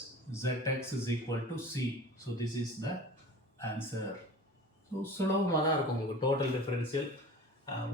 zx is equal to c. So this is the answer. So சுலபமாக தான் இருக்கும் உங்களுக்கு டோட்டல் டிஃபரன்ஷியல்.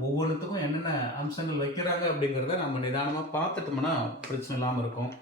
ஒவ்வொன்றுத்துக்கும் என்னென்ன அம்சங்கள் வைக்கிறாங்க அப்படிங்கிறத நம்ம நிதானமாக பார்த்துட்டோம்னா பிரச்சனை இல்லாமல் இருக்கும்.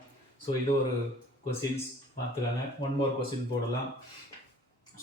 ஸோ இது ஒரு கொஸ்டின்ஸ் பார்த்துக்காங்க. ஒன் மோர் கொஸ்டின் போடலாம்.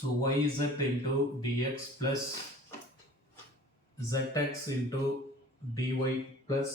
So yz into dx plus zx into dy plus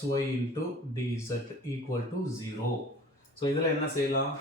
xy into dz equal to 0. So இதில் என்ன செய்யலாம்,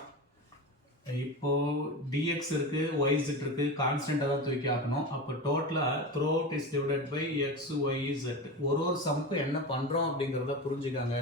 இப்போது dx இருக்குது, yz இருக்குது, கான்ஸ்டண்ட்டாக தான் தூக்கி ஆக்கணும். அப்போ டோட்டலாக throughout is divided by X Y z. ஒரு சம்க்கு என்ன பண்ணுறோம் அப்படிங்கிறத புரிஞ்சுக்காங்க.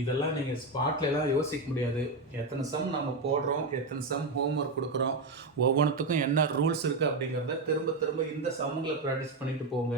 இதெல்லாம் நீங்கள் ஸ்பாட்ல எல்லாம் யோசிக்க முடியாது. எத்தனை சம் நம்ம போடுறோம், எத்தனை சம் ஹோம்ஒர்க் கொடுக்குறோம், ஒவ்வொன்றுத்துக்கும் என்ன ரூல்ஸ் இருக்குது அப்படிங்கிறத திரும்ப திரும்ப இந்த சம்முங்களை ப்ராக்டிஸ் பண்ணிட்டு போங்க.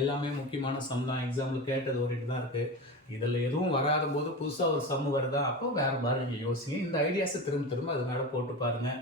எல்லாமே முக்கியமான சம் தான், எக்ஸாம்பிள் கேட்டது ஓடிட்டு தான் இருக்குது. இதில் எதுவும் வராத போது புதுசாக ஒரு சம் வருதா, அப்போ வேறு மாதிரி நீங்கள் யோசிங்க. இந்த ஐடியாஸை திரும்ப திரும்ப அது மேலே போட்டு பாருங்கள்.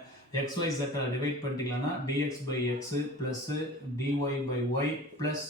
xy z டிவைட் பண்ணிட்டீங்கன்னா dx by X plus dy by Y plus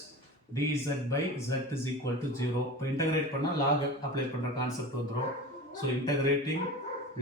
dz by z is equal to 0. இப்போ இன்டகிரேட் பண்ணால் log அப்ளை பண்ணுற கான்செப்ட் வந்துடும். So integrating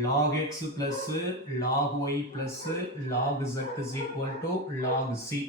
log x plus log y plus log z is equal to log c.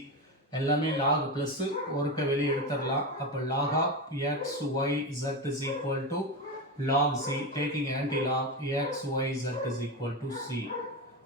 எல்லாமே log plus ஒருக்க வெளியே எடுத்துடலாம். அப்போ log of X Y z is equal to log c, taking anti log X Y z is equal to c.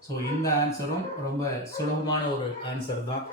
So இந்த ஆன்சரும் ரொம்ப சுலபமான ஒரு ஆன்சர் தான்.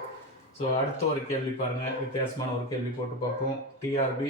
ஸோ அடுத்த ஒரு கேள்வி பாருங்கள், வித்தியாசமான ஒரு கேள்வி போட்டு பார்ப்போம். டிஆர்பி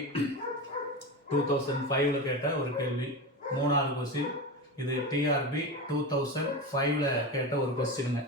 2005 கேட்ட ஒரு கேள்வி, மூணாவது கொஸ்டின். இது டிஆர்பி 2005 கேட்ட ஒரு கொஸ்டினுங்க.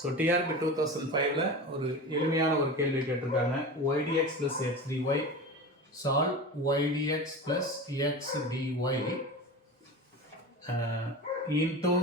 ஸோ டிஆர்பி 2005 ஒரு எளிமையான ஒரு கேள்வி கேட்டிருக்காங்க. ydx plus X D Y solve ydx plus X D Y into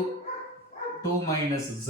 2 minus z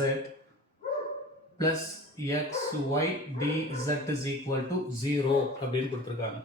plus xy dz is equal to 0 அப்படின்னு கொடுத்துருக்காங்க.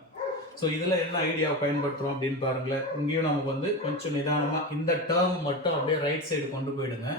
ஸோ இதில் என்ன ஐடியாவை பயன்படுத்துகிறோம் அப்படின்னு பாருங்களேன். இங்கேயும் நமக்கு வந்து கொஞ்சம் நிதானமாக இந்த டேர்ம் மட்டும் அப்படியே ரைட் சைடு கொண்டு போயிடுங்க.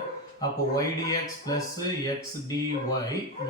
அப்போ y dx plus x dy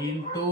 into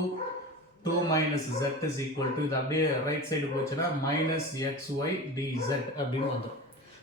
2 minus z is equal to, இது அப்படியே ரைட் சைடு போச்சுன்னா minus xy dz அப்படின்னு வந்துடும்.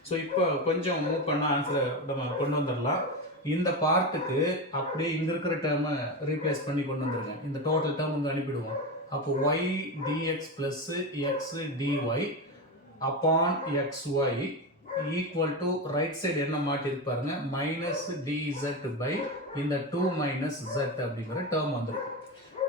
ஸோ இப்போ கொஞ்சம் மூவ் பண்ண ஆன்சரை நம்ம கொண்டு வந்துடலாம். இந்த பார்ட்டுக்கு அப்படியே இங்கே இருக்கிற டேர்மை ரீப்ளேஸ் பண்ணி கொண்டு வந்துடுங்க. இந்த டோட்டல் டேர்ம் வந்து அனுப்பிடுவோம். அப்போ y dx plus x dy upon xy equal to right side என்ன மாட்டிருப்பாருங்க, மைனஸ் dz பை இந்த 2 மைனஸ் z அப்படிங்கிற டேர்ம் வந்துடும்.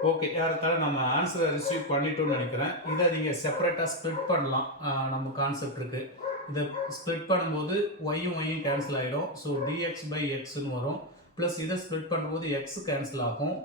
ஓகே, யாருக்கால நம்ம ஆன்சரை ரிசீவ் பண்ணிட்டோம்னு நினைக்கிறேன். இதை நீங்கள் செப்பரேட்டாக ஸ்ப்ளிட் பண்ணலாம். நம்ம கான்செப்ட் இருக்குது. இதை ஸ்ப்ளிட் பண்ணும்போது ஒய்யும் ஒய்யும் கேன்சல் ஆகிடும். ஸோ dx பை எக்ஸ்ன்னு வரும். ப்ளஸ் இதை ஸ்ப்ளிட் பண்ணும்போது எக்ஸ் கேன்சல் ஆகும்,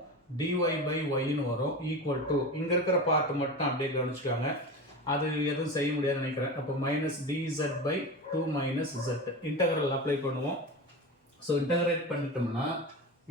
dy பை ஒய்ன்னு வரும். ஈக்குவல் டு இங்கே இருக்கிற பார்ட் மட்டும் அப்படியே கவனிச்சுக்காங்க. அது எதுவும் செய்ய முடியாதுன்னு நினைக்கிறேன். அப்போ minus dz by 2 minus z integral apply பண்ணுவோம். ஸோ இன்டகிரேட் பண்ணிட்டோம்னா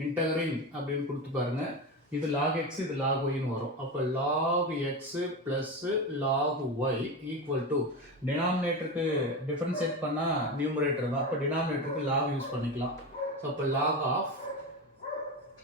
இன்டகரிங் அப்படின்னு கொடுத்து பாருங்கள். இது log x, இது log yன்னு வரும். அப்போ log x plus log y equal to டினாமினேட்டருக்கு டிஃபரன்ஷியேட் பண்ணால் நியூமரேட்டர் தான். அப்போ டினாமினேட்டருக்கு log யூஸ் பண்ணிக்கலாம். ஸோ அப்போ log of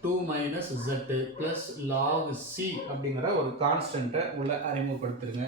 2 minus z plus log c அப்படிங்கிற ஒரு கான்ஸ்டன்ட்டை உள்ள அறிமுகப்படுத்துருங்க.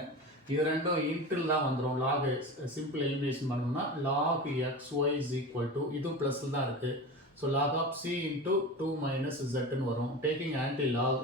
இது ரெண்டும் இன்டில் தான் வந்துடும். லாக் சிம்பிள் எலிமினேஷன் பண்ணணும்னா log xy is equal to, இதுவும் ப்ளஸில் தான் இருக்குது. So log of c into 2 minus zன்னு வரும். Taking anti log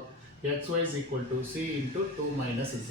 xy is equal to c into 2 minus z.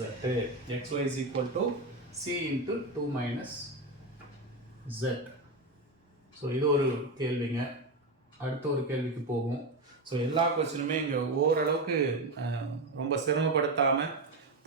xy is equal to c into 2 minus z. So இது ஒரு கேள்விங்க. அடுத்த ஒரு கேள்விக்கு போகும். ஸோ எல்லா கொஸ்டினுமே இங்கே ஓரளவுக்கு ரொம்ப சிரமப்படுத்தாமல்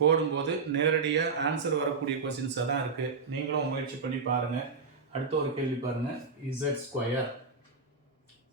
போடும்போது நேரடியாக ஆன்சர் வரக்கூடிய கொஸ்டின்ஸாக தான் இருக்குது. நீங்களும் முயற்சி பண்ணி பாருங்கள். அடுத்த ஒரு கேள்வி பாருங்கள். z²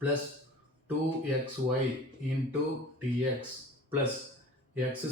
+ 2xy × dx + x²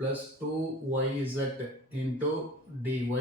+ 2yz × dy +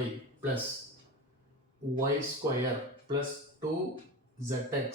y² + 2zx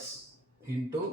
×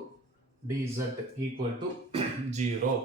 dz = 0.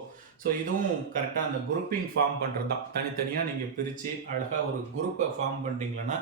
So இதுவும் கரெக்டாக அந்த குரூப்பிங் ஃபார்ம் பண்ணுறது தான். தனித்தனியாக நீங்கள் பிரித்து அழகாக ஒரு குரூப்பை ஃபார்ம் பண்ணிட்டீங்களன்னா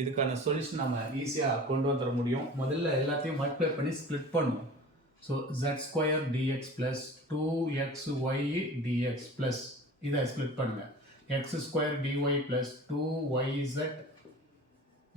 இதுக்கான சொல்யூஷன் நம்ம ஈஸியாக கொண்டு வந்துட முடியும். முதல்ல எல்லாத்தையும் மல்டிப்ளை பண்ணி ஸ்ப்ளிட் பண்ணுவோம். So z² dx + 2xy dx + இதை ஸ்ப்ளிட் பண்ணுங்கள். x² dy + 2yz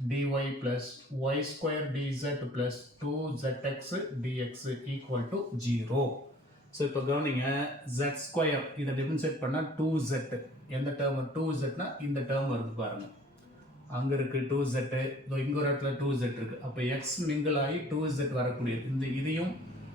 dy + y² dz + 2zx dx = 0. So இப்போ கவனிங்க, z² இதை டிஃபரன்ஷியேட் பண்ணால் 2z. எந்த டேர்ம் 2zனா இந்த டேர்ம் வருது பாருங்கள். அங்கே இருக்குது 2z, இங்கே ஒரு இடத்துல 2z இருக்குது. அப்போ x மிங்கிள் ஆகி 2z வரக்கூடியது.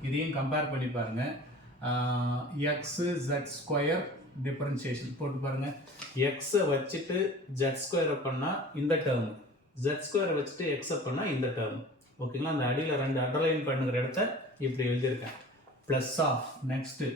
இதையும் கம்பேர் பண்ணி பாருங்கள். x(z²) டிஃபரன்ஷியேஷன் போட்டு பாருங்கள். எக்ஸை வச்சுட்டு z² பண்ணால் இந்த டேர்ம், z² வச்சுட்டு எக்ஸை பண்ணால் இந்த டேர்ம். ஓகேங்களா? அந்த அடியில் 2 அண்டர்லைன் பண்ணுங்கிற இடத்த இப்படி எழுதியிருக்கேன். ப்ளஸ் ஆஃப் நெக்ஸ்ட்டு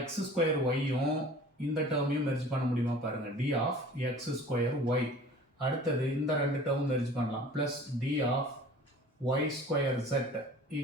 x²yயும் இந்த டேர்மையும் மெர்ஜ் பண்ண முடியுமா பாருங்கள். d of x²y. அடுத்தது இந்த 2 டேர்மும் மெர்ஜ் பண்ணலாம். Plus d of y²z =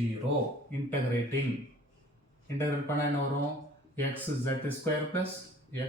0. Integrating integrate பண்ணால் என்ன வரும்? x(z² +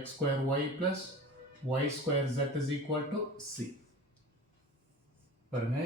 x²y + y²z = c. பாருங்க,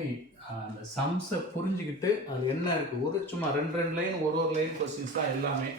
அந்த சம்ஸை புரிஞ்சுக்கிட்டு அது என்ன இருக்குது, ஒரு சும்மா 2 லைன் ஒரு லைன் கொஸ்டின்ஸ் தான் எல்லாமே.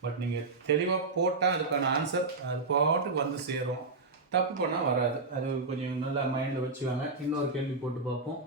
பட் நீங்கள் தெளிவாக போட்டால் அதுக்கான ஆன்சர் அது பாட்டுக்கு வந்து சேரும். தப்பு பண்ணால் வராது. அது கொஞ்சம் நல்லா மைண்டில் வச்சுவாங்க. இன்னொரு கேள்வி போட்டு பார்ப்போம்.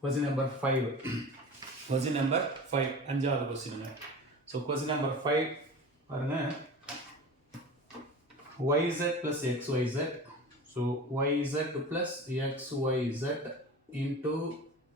Question number 5. கொஸ்டின் நம்பர் 5 5வது கொஸ்டினுங்க. ஸோ கொஸ்டின் நம்பர் 5 பாருங்கள். yz + xyz. So yz + xyz into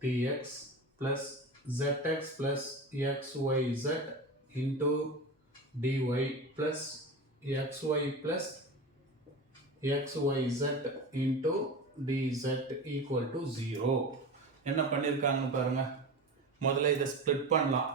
dx plus zx plus xyz into dy plus xy plus xyz into dz = 0. என்ன பண்ணியிருக்காங்கன்னு பாருங்க. முதல்ல இதை ஸ்ப்ளிட் பண்ணலாம்.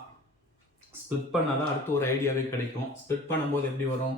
ஸ்ப்ளிட் பண்ணால் தான் அடுத்து ஒரு ஐடியாவே கிடைக்கும். ஸ்ப்ளிட் பண்ணும்போது எப்படி வரும்?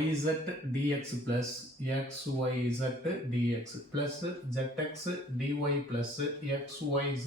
yz dx plus xyz dx plus zx dy plus xyz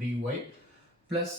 dy plus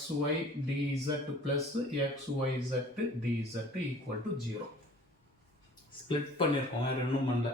xy dz plus xyz dz = 0. Split பண்ணியிருக்கோம், வேறு இன்னும் பண்ணல.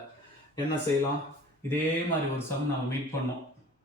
என்ன செய்யலாம்? இதே மாதிரி ஒரு சம் நம்ம மீட் பண்ணோம்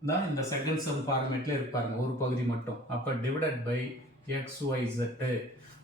தான் இந்த செகண்ட் சம் ஃபார்மேட்டில் இருப்பாருங்க, ஒரு பகுதி மட்டும். அப்போ டிவைடட் பை xyz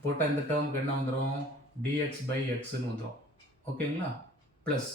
போட்டால் இந்த டேர்முக்கு என்ன வந்துடும்? dx by xன்னு வந்துடும். ஓகேங்களா? ப்ளஸ்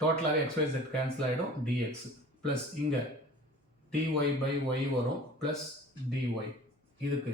டோட்டலாகவே xyz கேன்சல் ஆகிடும், dx ப்ளஸ் இங்கே dy by y வரும் ப்ளஸ் dy. இதுக்கு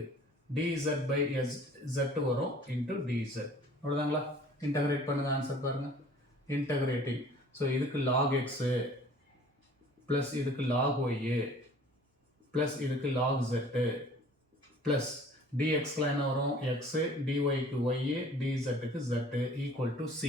dz by z வரும் இன்ட்டு dz. அவ்வளோதாங்களா? இன்டகிரேட் பண்ணுங்க, ஆன்சர் பாருங்கள். இன்டகிரேட்டிங். ஸோ இதுக்கு log x ப்ளஸ் இதுக்கு log y ப்ளஸ் இதுக்கு log z ப்ளஸ் dxலாம் என்ன வரும்? x, dyக்கு y, dzக்கு z = c.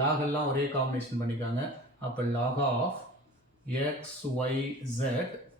log எல்லாம் ஒரே காம்பினேஷன் பண்ணிக்காங்க. அப்போ log of x, y, z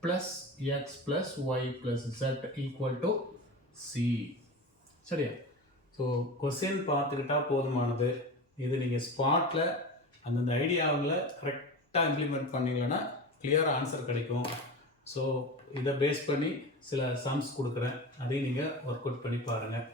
plus x plus y plus z = c. சரியா? ஸோ கொஸ்டின் பார்த்துக்கிட்டா போதுமானது. இது நீங்கள் ஸ்பாட்டில் அந்தந்த ஐடியாவில் கரெக்டாக இம்ப்ளிமெண்ட் பண்ணிங்கன்னா கிளியராக ஆன்சர் கிடைக்கும். ஸோ இதை பேஸ் பண்ணி சில சம்ஸ் கொடுக்குறேன், அதையும் நீங்கள் ஒர்க் அவுட் பண்ணி பாருங்கள்.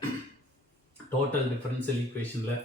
டோட்டல் டிஃபரன்ஷியல் ஈக்குவேஷனில்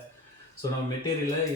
ஸோ நம்ம மெட்டீரியலில்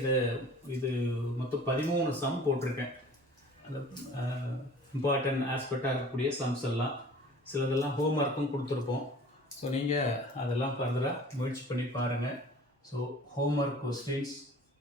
இது மொத்தம் 13 சம் போட்டிருக்கேன். அந்த இம்பார்ட்டன்ட் ஆஸ்பெக்டாக இருக்கக்கூடிய சம்ஸ் எல்லாம், சிலதெல்லாம் ஹோம் ஒர்க்கும் கொடுத்துருப்போம். ஸோ நீங்கள் அதெல்லாம் ஃபர்தராக முயற்சி பண்ணி பாருங்கள். So home work questions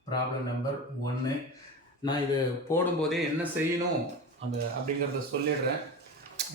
problem number 1. நான் இது போடும்போதே என்ன செய்யணும் அப்படிங்கிறத சொல்லிடுறேன்.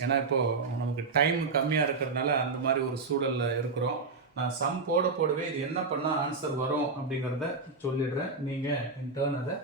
ஏன்னா இப்போது நமக்கு டைம் கம்மியாக இருக்கிறதுனால அந்த மாதிரி ஒரு சூழலில் இருக்கிறோம். நான் சம் போடவே இது என்ன பண்ணால் ஆன்சர் வரும் அப்படிங்கிறத சொல்லிடுறேன். நீங்கள் இன்டர்ன் அதை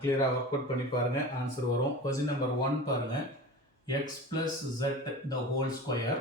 கிளியராக ஒர்க் அவுட் பண்ணி பாருங்கள், ஆன்சர் வரும். கொஸ்டின் நம்பர் 1 பாருங்கள். x plus z the whole square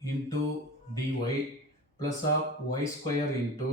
into dy plus of y square into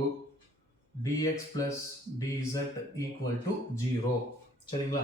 dx plus dz equal to 0. சரிங்களா?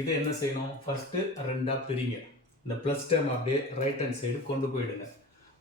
இது என்ன செய்யணும்? ஃபஸ்ட்டு ரெண்டா பிரிங்க. இந்த ப்ளஸ் டேர்ம் அப்படியே ரைட் ஹேண்ட் சைடு கொண்டு போயிடுங்க.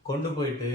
கொண்டு போயிட்டு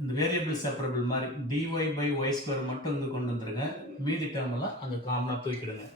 இந்த வேரியபிள் செப்பரபிள் மாதிரி dy by y square மட்டும் இங்கே கொண்டு வந்துடுங்க. மீதி டேர்மெல்லாம் அங்கே காமனாக தூக்கிடுங்க.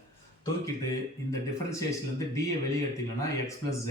தூக்கிட்டு இந்த டிஃபரன்சியேஷன்லேருந்து டியை வெளியே எடுத்தீங்கன்னா x plus z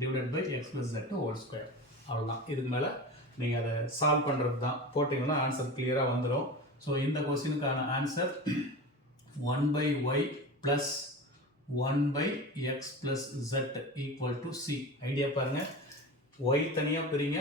divided by x plus z whole square. அவ்வளோதான். இதுக்கு மேலே நீங்கள் அதை சால்வ் பண்ணுறது தான். போட்டிங்கன்னா ஆன்சர் கிளியராக வந்துடும். ஸோ இந்த கொஸ்டினுக்கான answer 1 by y plus 1 by x plus z equal to c. Idea பாருங்கள். y தனியாக பிரிங்க,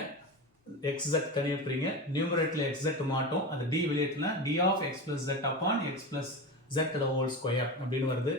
xz தனியாக பிரிங்க. நியூமரேட்டில் xz மாட்டோம். அது d வெளியேட்டுனா d of x plus z upon x plus z the whole square அப்படின்னு வருது.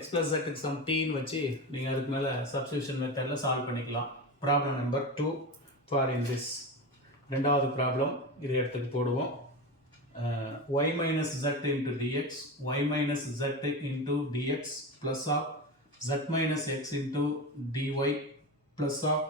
x plus z க்கு some tன்னு வச்சு நீங்கள் அதுக்கு மேலே சப்ஸ்டியூஷன் மெத்தடில் சால்வ் பண்ணிக்கலாம். Problem number 2 for in this. ரெண்டாவது ப்ராப்ளம் இதை எடுத்துக்கு போடுவோம். y minus z into dx, y minus z into dx plus of z minus x into dy plus of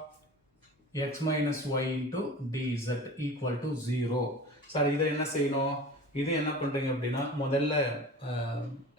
x minus y into dz equal to 0. Sir இதை என்ன செய்யணும்? இது என்ன பண்ணுறீங்க அப்படின்னா முதல்ல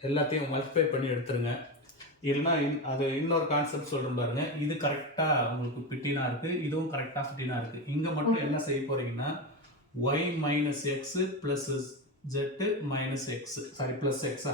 எல்லாத்தையும் மல்டிப்ளை பண்ணி எடுத்துருங்க. இல்லைனா அது இன்னொரு கான்செப்ட் சொல்கிறேன் பாருங்க. இது கரெக்டாக உங்களுக்கு ஃபிட்டினாக இருக்குது, இதுவும் கரெக்டாக ஃபிட்டினாக இருக்குது. இங்கே மட்டும் என்ன செய்ய போகிறீங்கன்னா y minus x plus z minus x, sorry plus எக்ஸா,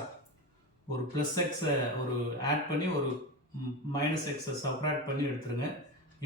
ஒரு ப்ளஸ் எக்ஸை ஒரு ஆட் பண்ணி ஒரு மைனஸ் எக்ஸை செப்பரேட் பண்ணி எடுத்துருங்க.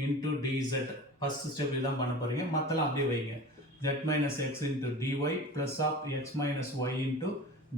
இன்ட்டு dz ஃபஸ்ட் ஸ்டெப் இதுதான் பண்ண போகிறீங்க. மற்றெல்லாம் அப்படியே வைங்க. z minus x into dy plus of x minus y into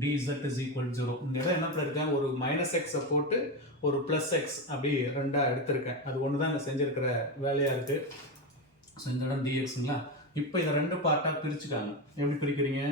dz is equal to 0. இந்த இடம் என்ன பண்ணிருக்கேன்? ஒரு மைனஸ் எக்ஸை போட்டு ஒரு ப்ளஸ் எக்ஸ் அப்படி ரெண்டாக எடுத்திருக்கேன். அது ஒன்று தான் இங்கே செஞ்சுருக்கிற வேலையாக இருக்குது. ஸோ இந்த இடம் dxங்களா. இப்போ இதை ரெண்டு பார்ட்டாக பிரிச்சுக்காங்க. எப்படி பிரிக்கிறீங்க?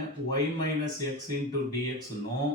y minus x into dxன்னும்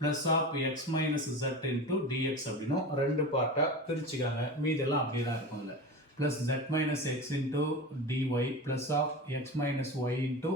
plus of x minus z into dx அப்படின்னும் ரெண்டு பார்ட்டாக பிரிச்சுக்காங்க. மீதெல்லாம் அப்படியே தான் இருக்குங்க. Plus z minus x into dy plus of x minus y into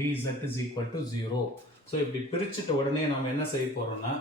dz is equal to 0. So இப்படி பிரிச்சுட்ட உடனே நம்ம என்ன செய்ய போகிறோம்னா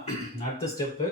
அடுத்த ஸ்டெப்பு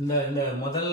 இந்த இந்த முதல்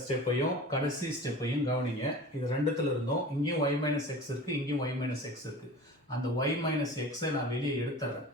ஸ்டெப்பையும் கடைசி ஸ்டெப்பையும் கவனிங்க. இது ரெண்டுத்தில் இருந்தோம். இங்கேயும் y மைனஸ் எக்ஸ் இருக்குது, இங்கேயும் y மைனஸ் எக்ஸ் இருக்குது. அந்த y மைனஸ் எக்ஸை நான் வெளியே எடுத்துட்றேன்.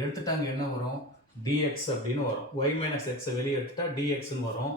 எடுத்துட்டாங்க என்ன வரும்? dx அப்படின்னு வரும். y மைனஸ் எக்ஸை வெளியே எடுத்துட்டா dxன்னு வரும்.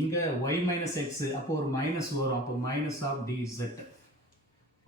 இங்கே y மைனஸ் எக்ஸு அப்போ ஒரு மைனஸ் வரும். அப்போ மைனஸ் ஆஃப் dz.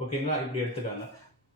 ஓகேங்களா? இப்படி எடுத்துக்காங்க.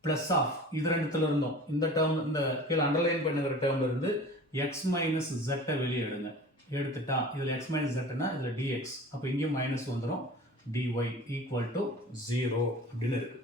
ப்ளஸ் ஆஃப் இது ரெண்டுத்தில் இருந்தோம். இந்த டேர்ம் இந்த கீழே அண்டர்லைன் பண்ணுங்கிற டேர்ம்ல இருந்து x மைனஸ் ஜெட்டை வெளியே எடுங்க. எடுத்துட்டா இதில் x மைனஸ் ஜெட்னா இதில் dx. அப்போ இங்கேயும் மைனஸ் வந்துடும். dy ஈக்குவல் டு 0 அப்படின்னு இருக்குது.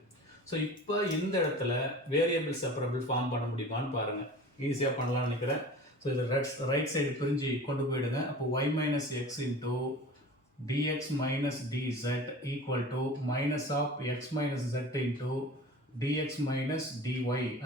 ஸோ இப்போ இந்த இடத்துல வேரியபிள் செப்பரபிள் ஃபார்ம் பண்ண முடியுமான்னு பாருங்கள். ஈஸியாக பண்ணலாம்னு நினைக்கிறேன். ஸோ இது ரைட் சைடு பிரிஞ்சு கொண்டு போயிடுங்க. அப்போ y minus x into dx minus dz equal to minus of x minus z into dx minus dy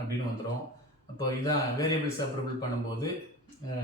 அப்படின்னு வந்துடும். அப்போ இதான் வேரியபிள் செப்பரபிள் பண்ணும்போது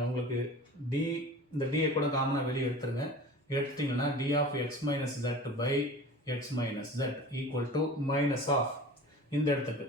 உங்களுக்கு இந்த டியை கூட காமனாக வெளியே எடுத்துருங்க. எடுத்துட்டிங்கன்னா d of x minus z by x minus z equal to minus of இந்த இடத்துக்கு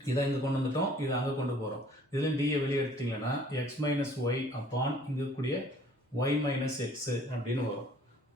இதை இங்கே கொண்டு வந்துட்டோம். இதை அங்கே கொண்டு போகிறோம். இதில் டியை வெளியே எடுத்திங்கன்னா x மைனஸ் ஒய் அப்பான் இங்கே கூடிய y மைனஸ் எக்ஸு அப்படின்னு வரும்.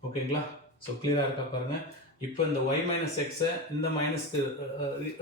ஓகேங்களா? ஸோ கிளியராக இருக்கா பாருங்கள். இப்போ இந்த y மைனஸ் எக்ஸை இந்த மைனஸ்க்கு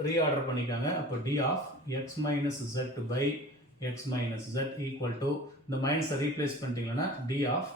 ரீஆர்டர் பண்ணிக்காங்க. அப்போ d of x minus z by x minus z equal to இந்த மைனஸை ரீப்ளேஸ் பண்ணிட்டீங்கன்னா d of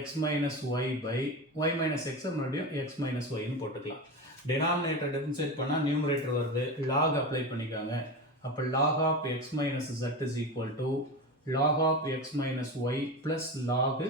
x minus y by y minus x மறுபடியும் x minus y ன்னு போட்டுக்கலாம். டினாமினேட்டர் டிஃபரன்ஷியேட் பண்ணால் நியூமரேட்டர் வருது. லாக் அப்ளை பண்ணிக்காங்க. அப்போ log of x minus z is equal to log of x minus y plus log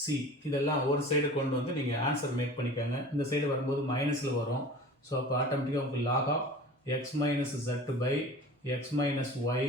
c. இதெல்லாம் ஒரு side கொண்டு வந்து நீங்கள் ஆன்சர் மேக் பண்ணிக்காங்க. இந்த சைடு வரும்போது மைனஸில் வரும். ஸோ அப்போ ஆட்டோமேட்டிக்காக உங்களுக்கு log of x minus z by x minus y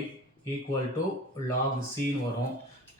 equal to log c வரும்.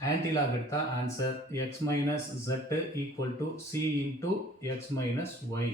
ஆன்டி லாக் எடுத்தால் answer x minus z equal to c into x minus y.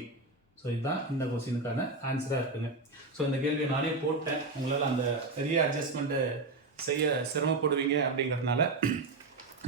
So இதுதான் இந்த கொஸ்டினுக்கான ஆன்சராக இருக்குங்க. ஸோ இந்த கேள்வியை நானே போட்டேன். உங்களால் அந்த பெரிய அட்ஜஸ்ட்மெண்ட்டை செய்ய சிரமப்படுவீங்க அப்படிங்கிறதுனால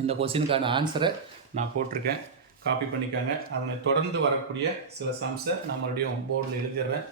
இந்த கொஸ்டினுக்கான ஆன்சரை நான் போட்டிருக்கேன். காப்பி பண்ணிக்காங்க. அதனை தொடர்ந்து வரக்கூடிய சில சம்ஸை நான் மறுபடியும் போர்டில் எழுதிடுறேன்.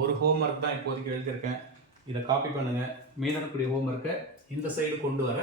ஒரு ஹோம்ஒர்க் தான் இப்போதைக்கு எழுதியிருக்கேன். இதை காப்பி பண்ணுங்கள். மீதனக்கூடிய ஹோம்ஒர்க்கை இந்த சைடு கொண்டு வர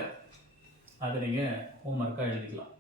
அதை நீங்கள் ஹோம்ஒர்க்காக எழுதிக்கலாம்.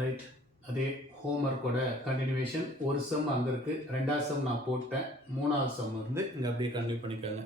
ரைட். அதே ஹோம்ஒர்க்கோட கண்டினியூவேஷன். ஒரு சம் அங்கே இருக்குது, ரெண்டாவது சம் நான் போட்டேன், மூணாவது சம் வந்து இங்கே அப்படியே கண்டினியூ பண்ணிக்கோங்க.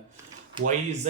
yz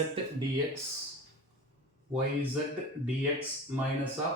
dx minus of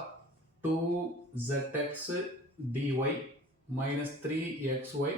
2zx dy minus 3xy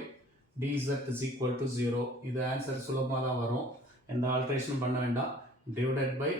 dz is equal to 0. இது ஆன்சர் சுலபமாக தான் வரும், எந்த ஆல்ட்ரேஷனும் பண்ண வேண்டாம். டிவைடட் பை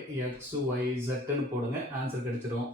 xyzன்னு போடுங்க, ஆன்சர் கிடைச்சிடும்.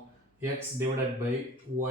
x divided by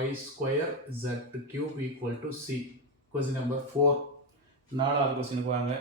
y square z cube equal to c. Question number 4. நாலாவது கொஸ்டினுக்கு வாங்க.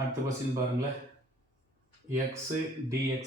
அடுத்த கொஸ்டின் பாருங்களேன். x dx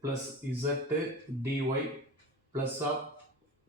plus z dy plus of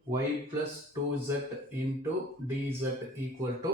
y plus 2z into dz equal to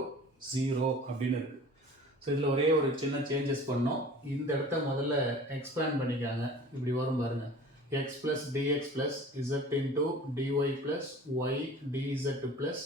0 அப்படின்னு இருக்கு. ஸோ இதில் ஒரே ஒரு சின்ன சேஞ்சஸ் பண்ணோம். இந்த இடத்த முதல்ல எக்ஸ்பேண்ட் பண்ணிக்காங்க. இப்படி வரும் பாருங்க, x plus dx plus z into dy plus y dz plus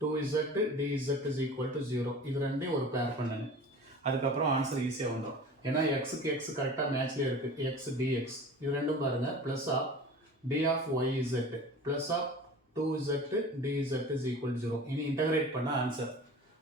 2z dz is equal to 0. இது ரெண்டையும் ஒரு பேர் பண்ணுங்க, அதுக்கப்புறம் ஆன்சர் ஈஸியாக வந்துடும். ஏன்னா எக்ஸுக்கு எக்ஸ் கரெக்டாக மேட்ச்லேயே இருக்குது. எக்ஸ் டிஎக்ஸ் இது ரெண்டும் பாருங்கள், plus of D of y z plus of 2z dz is equal to 0. இனி இன்டகிரேட் பண்ணால் ஆன்சர்,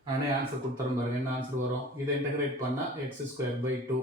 நானே ஆன்சர் கொடுத்துறேன் பாருங்க, என்ன ஆன்சர் வரும். இதை இன்டகிரேட் பண்ணால் எக்ஸ் ஸ்கொயர் பை 2,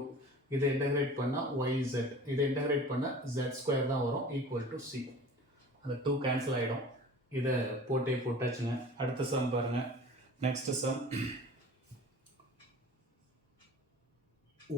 இதை இன்டகிரேட் பண்ணால் yz, இதை இன்டகிரேட் பண்ணால் z ஸ்கொயர் தான் வரும், ஈக்குவல் டு c. அந்த 2 கேன்சல் ஆகிடும். இதை போட்டாச்சுங்க. அடுத்த சம் பாருங்கள். Next sum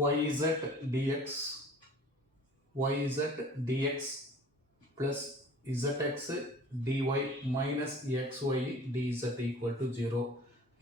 yz dx plus zx dy minus xy dz equal to 0.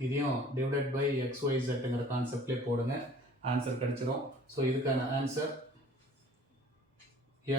இதையும் டிவைடட் பை xyzங்கிற கான்செப்ட்லேயே போடுங்க, ஆன்சர் கிடைச்சிரும். ஸோ இதுக்கான answer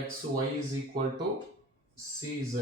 xy is equal to cz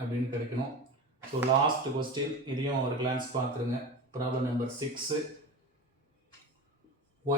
அப்படின்னு கிடைக்கணும். ஸோ லாஸ்ட் கொஸ்டின், இதையும் ஒரு கிளான்ஸ் பார்த்துருங்க. Problem number 6.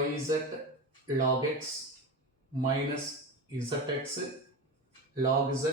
yz log x minus zx log z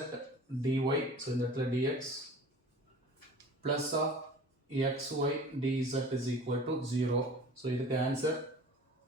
dy, so இந்த இடத்துல dx plus of xy dz is equal to 0. So இதுக்கு answer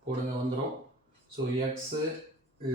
போடுங்க, வந்துடும். So x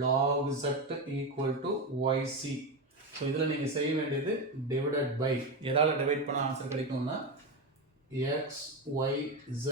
log z equal to yc. So இதில் நீங்கள் செய்ய வேண்டியது டிவைடட் பை, எதால் டிவைட் பண்ணால் ஆன்சர் கிடைக்கும்னா x y z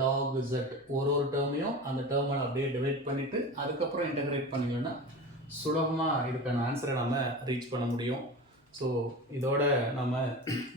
log z, ஒரு டேர்மையும் அந்த டேர்மை அப்படியே டிவைட் பண்ணிவிட்டு அதுக்கப்புறம் இன்டகிரேட் பண்ணிங்கன்னா சுலபமாக இதுக்கான ஆன்சரை நம்ம ரீச் பண்ண முடியும். ஸோ இதோட நம்ம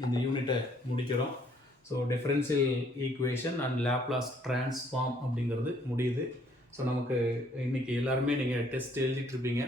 இந்த யூனிட்டை முடிக்கிறோம். So differential equation and Laplace transform அப்படிங்கிறது முடியுது. ஸோ நமக்கு இன்றைக்கி எல்லாருமே நீங்கள் டெஸ்ட் எழுதிட்டுருப்பீங்க,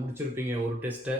முடிச்சிருப்பீங்க ஒரு டெஸ்ட்டை.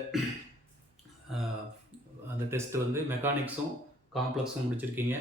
அந்த டெஸ்ட்டு வந்து மெக்கானிக்ஸும் காம்ப்ளெக்ஸும் முடிச்சிருக்கீங்க.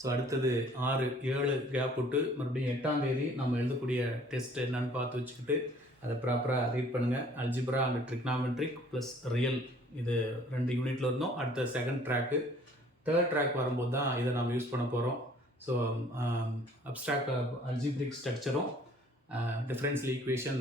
ஸோ அடுத்தது 6-7 கேப் விட்டு மறுபடியும் 8ஆம் தேதி நம்ம எழுதக்கூடிய டெஸ்ட் என்னன்னு பார்த்து வச்சுக்கிட்டு அதை ப்ராப்பராக ரீட் பண்ணுங்கள். Algebra and trigonometric plus real, இது 2 யூனிட்டில் இருந்தோம். அடுத்த செகண்ட் ட்ராக்கு, தேர்ட் ட்ராக் வரும்போது தான் இதை நம்ம யூஸ் பண்ண போகிறோம். ஸோ அப்ஸ்ட்ராக்ட் அல்ஜிப்ரிக் ஸ்ட்ரக்சரும் டிஃபரன்ஷியல் ஈக்குவேஷன்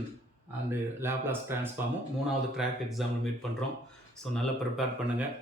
அண்டு லேப்லாஸ் ட்ரான்ஸ்ஃபார்மும் 3வது ட்ராக் எக்ஸாமில் மீட் பண்ணுறோம். ஸோ நல்லா ப்ரிப்பேர் பண்ணுங்கள்.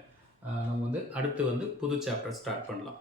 நம்ம வந்து அடுத்து வந்து புது சாப்டர் ஸ்டார்ட் பண்ணலாம்.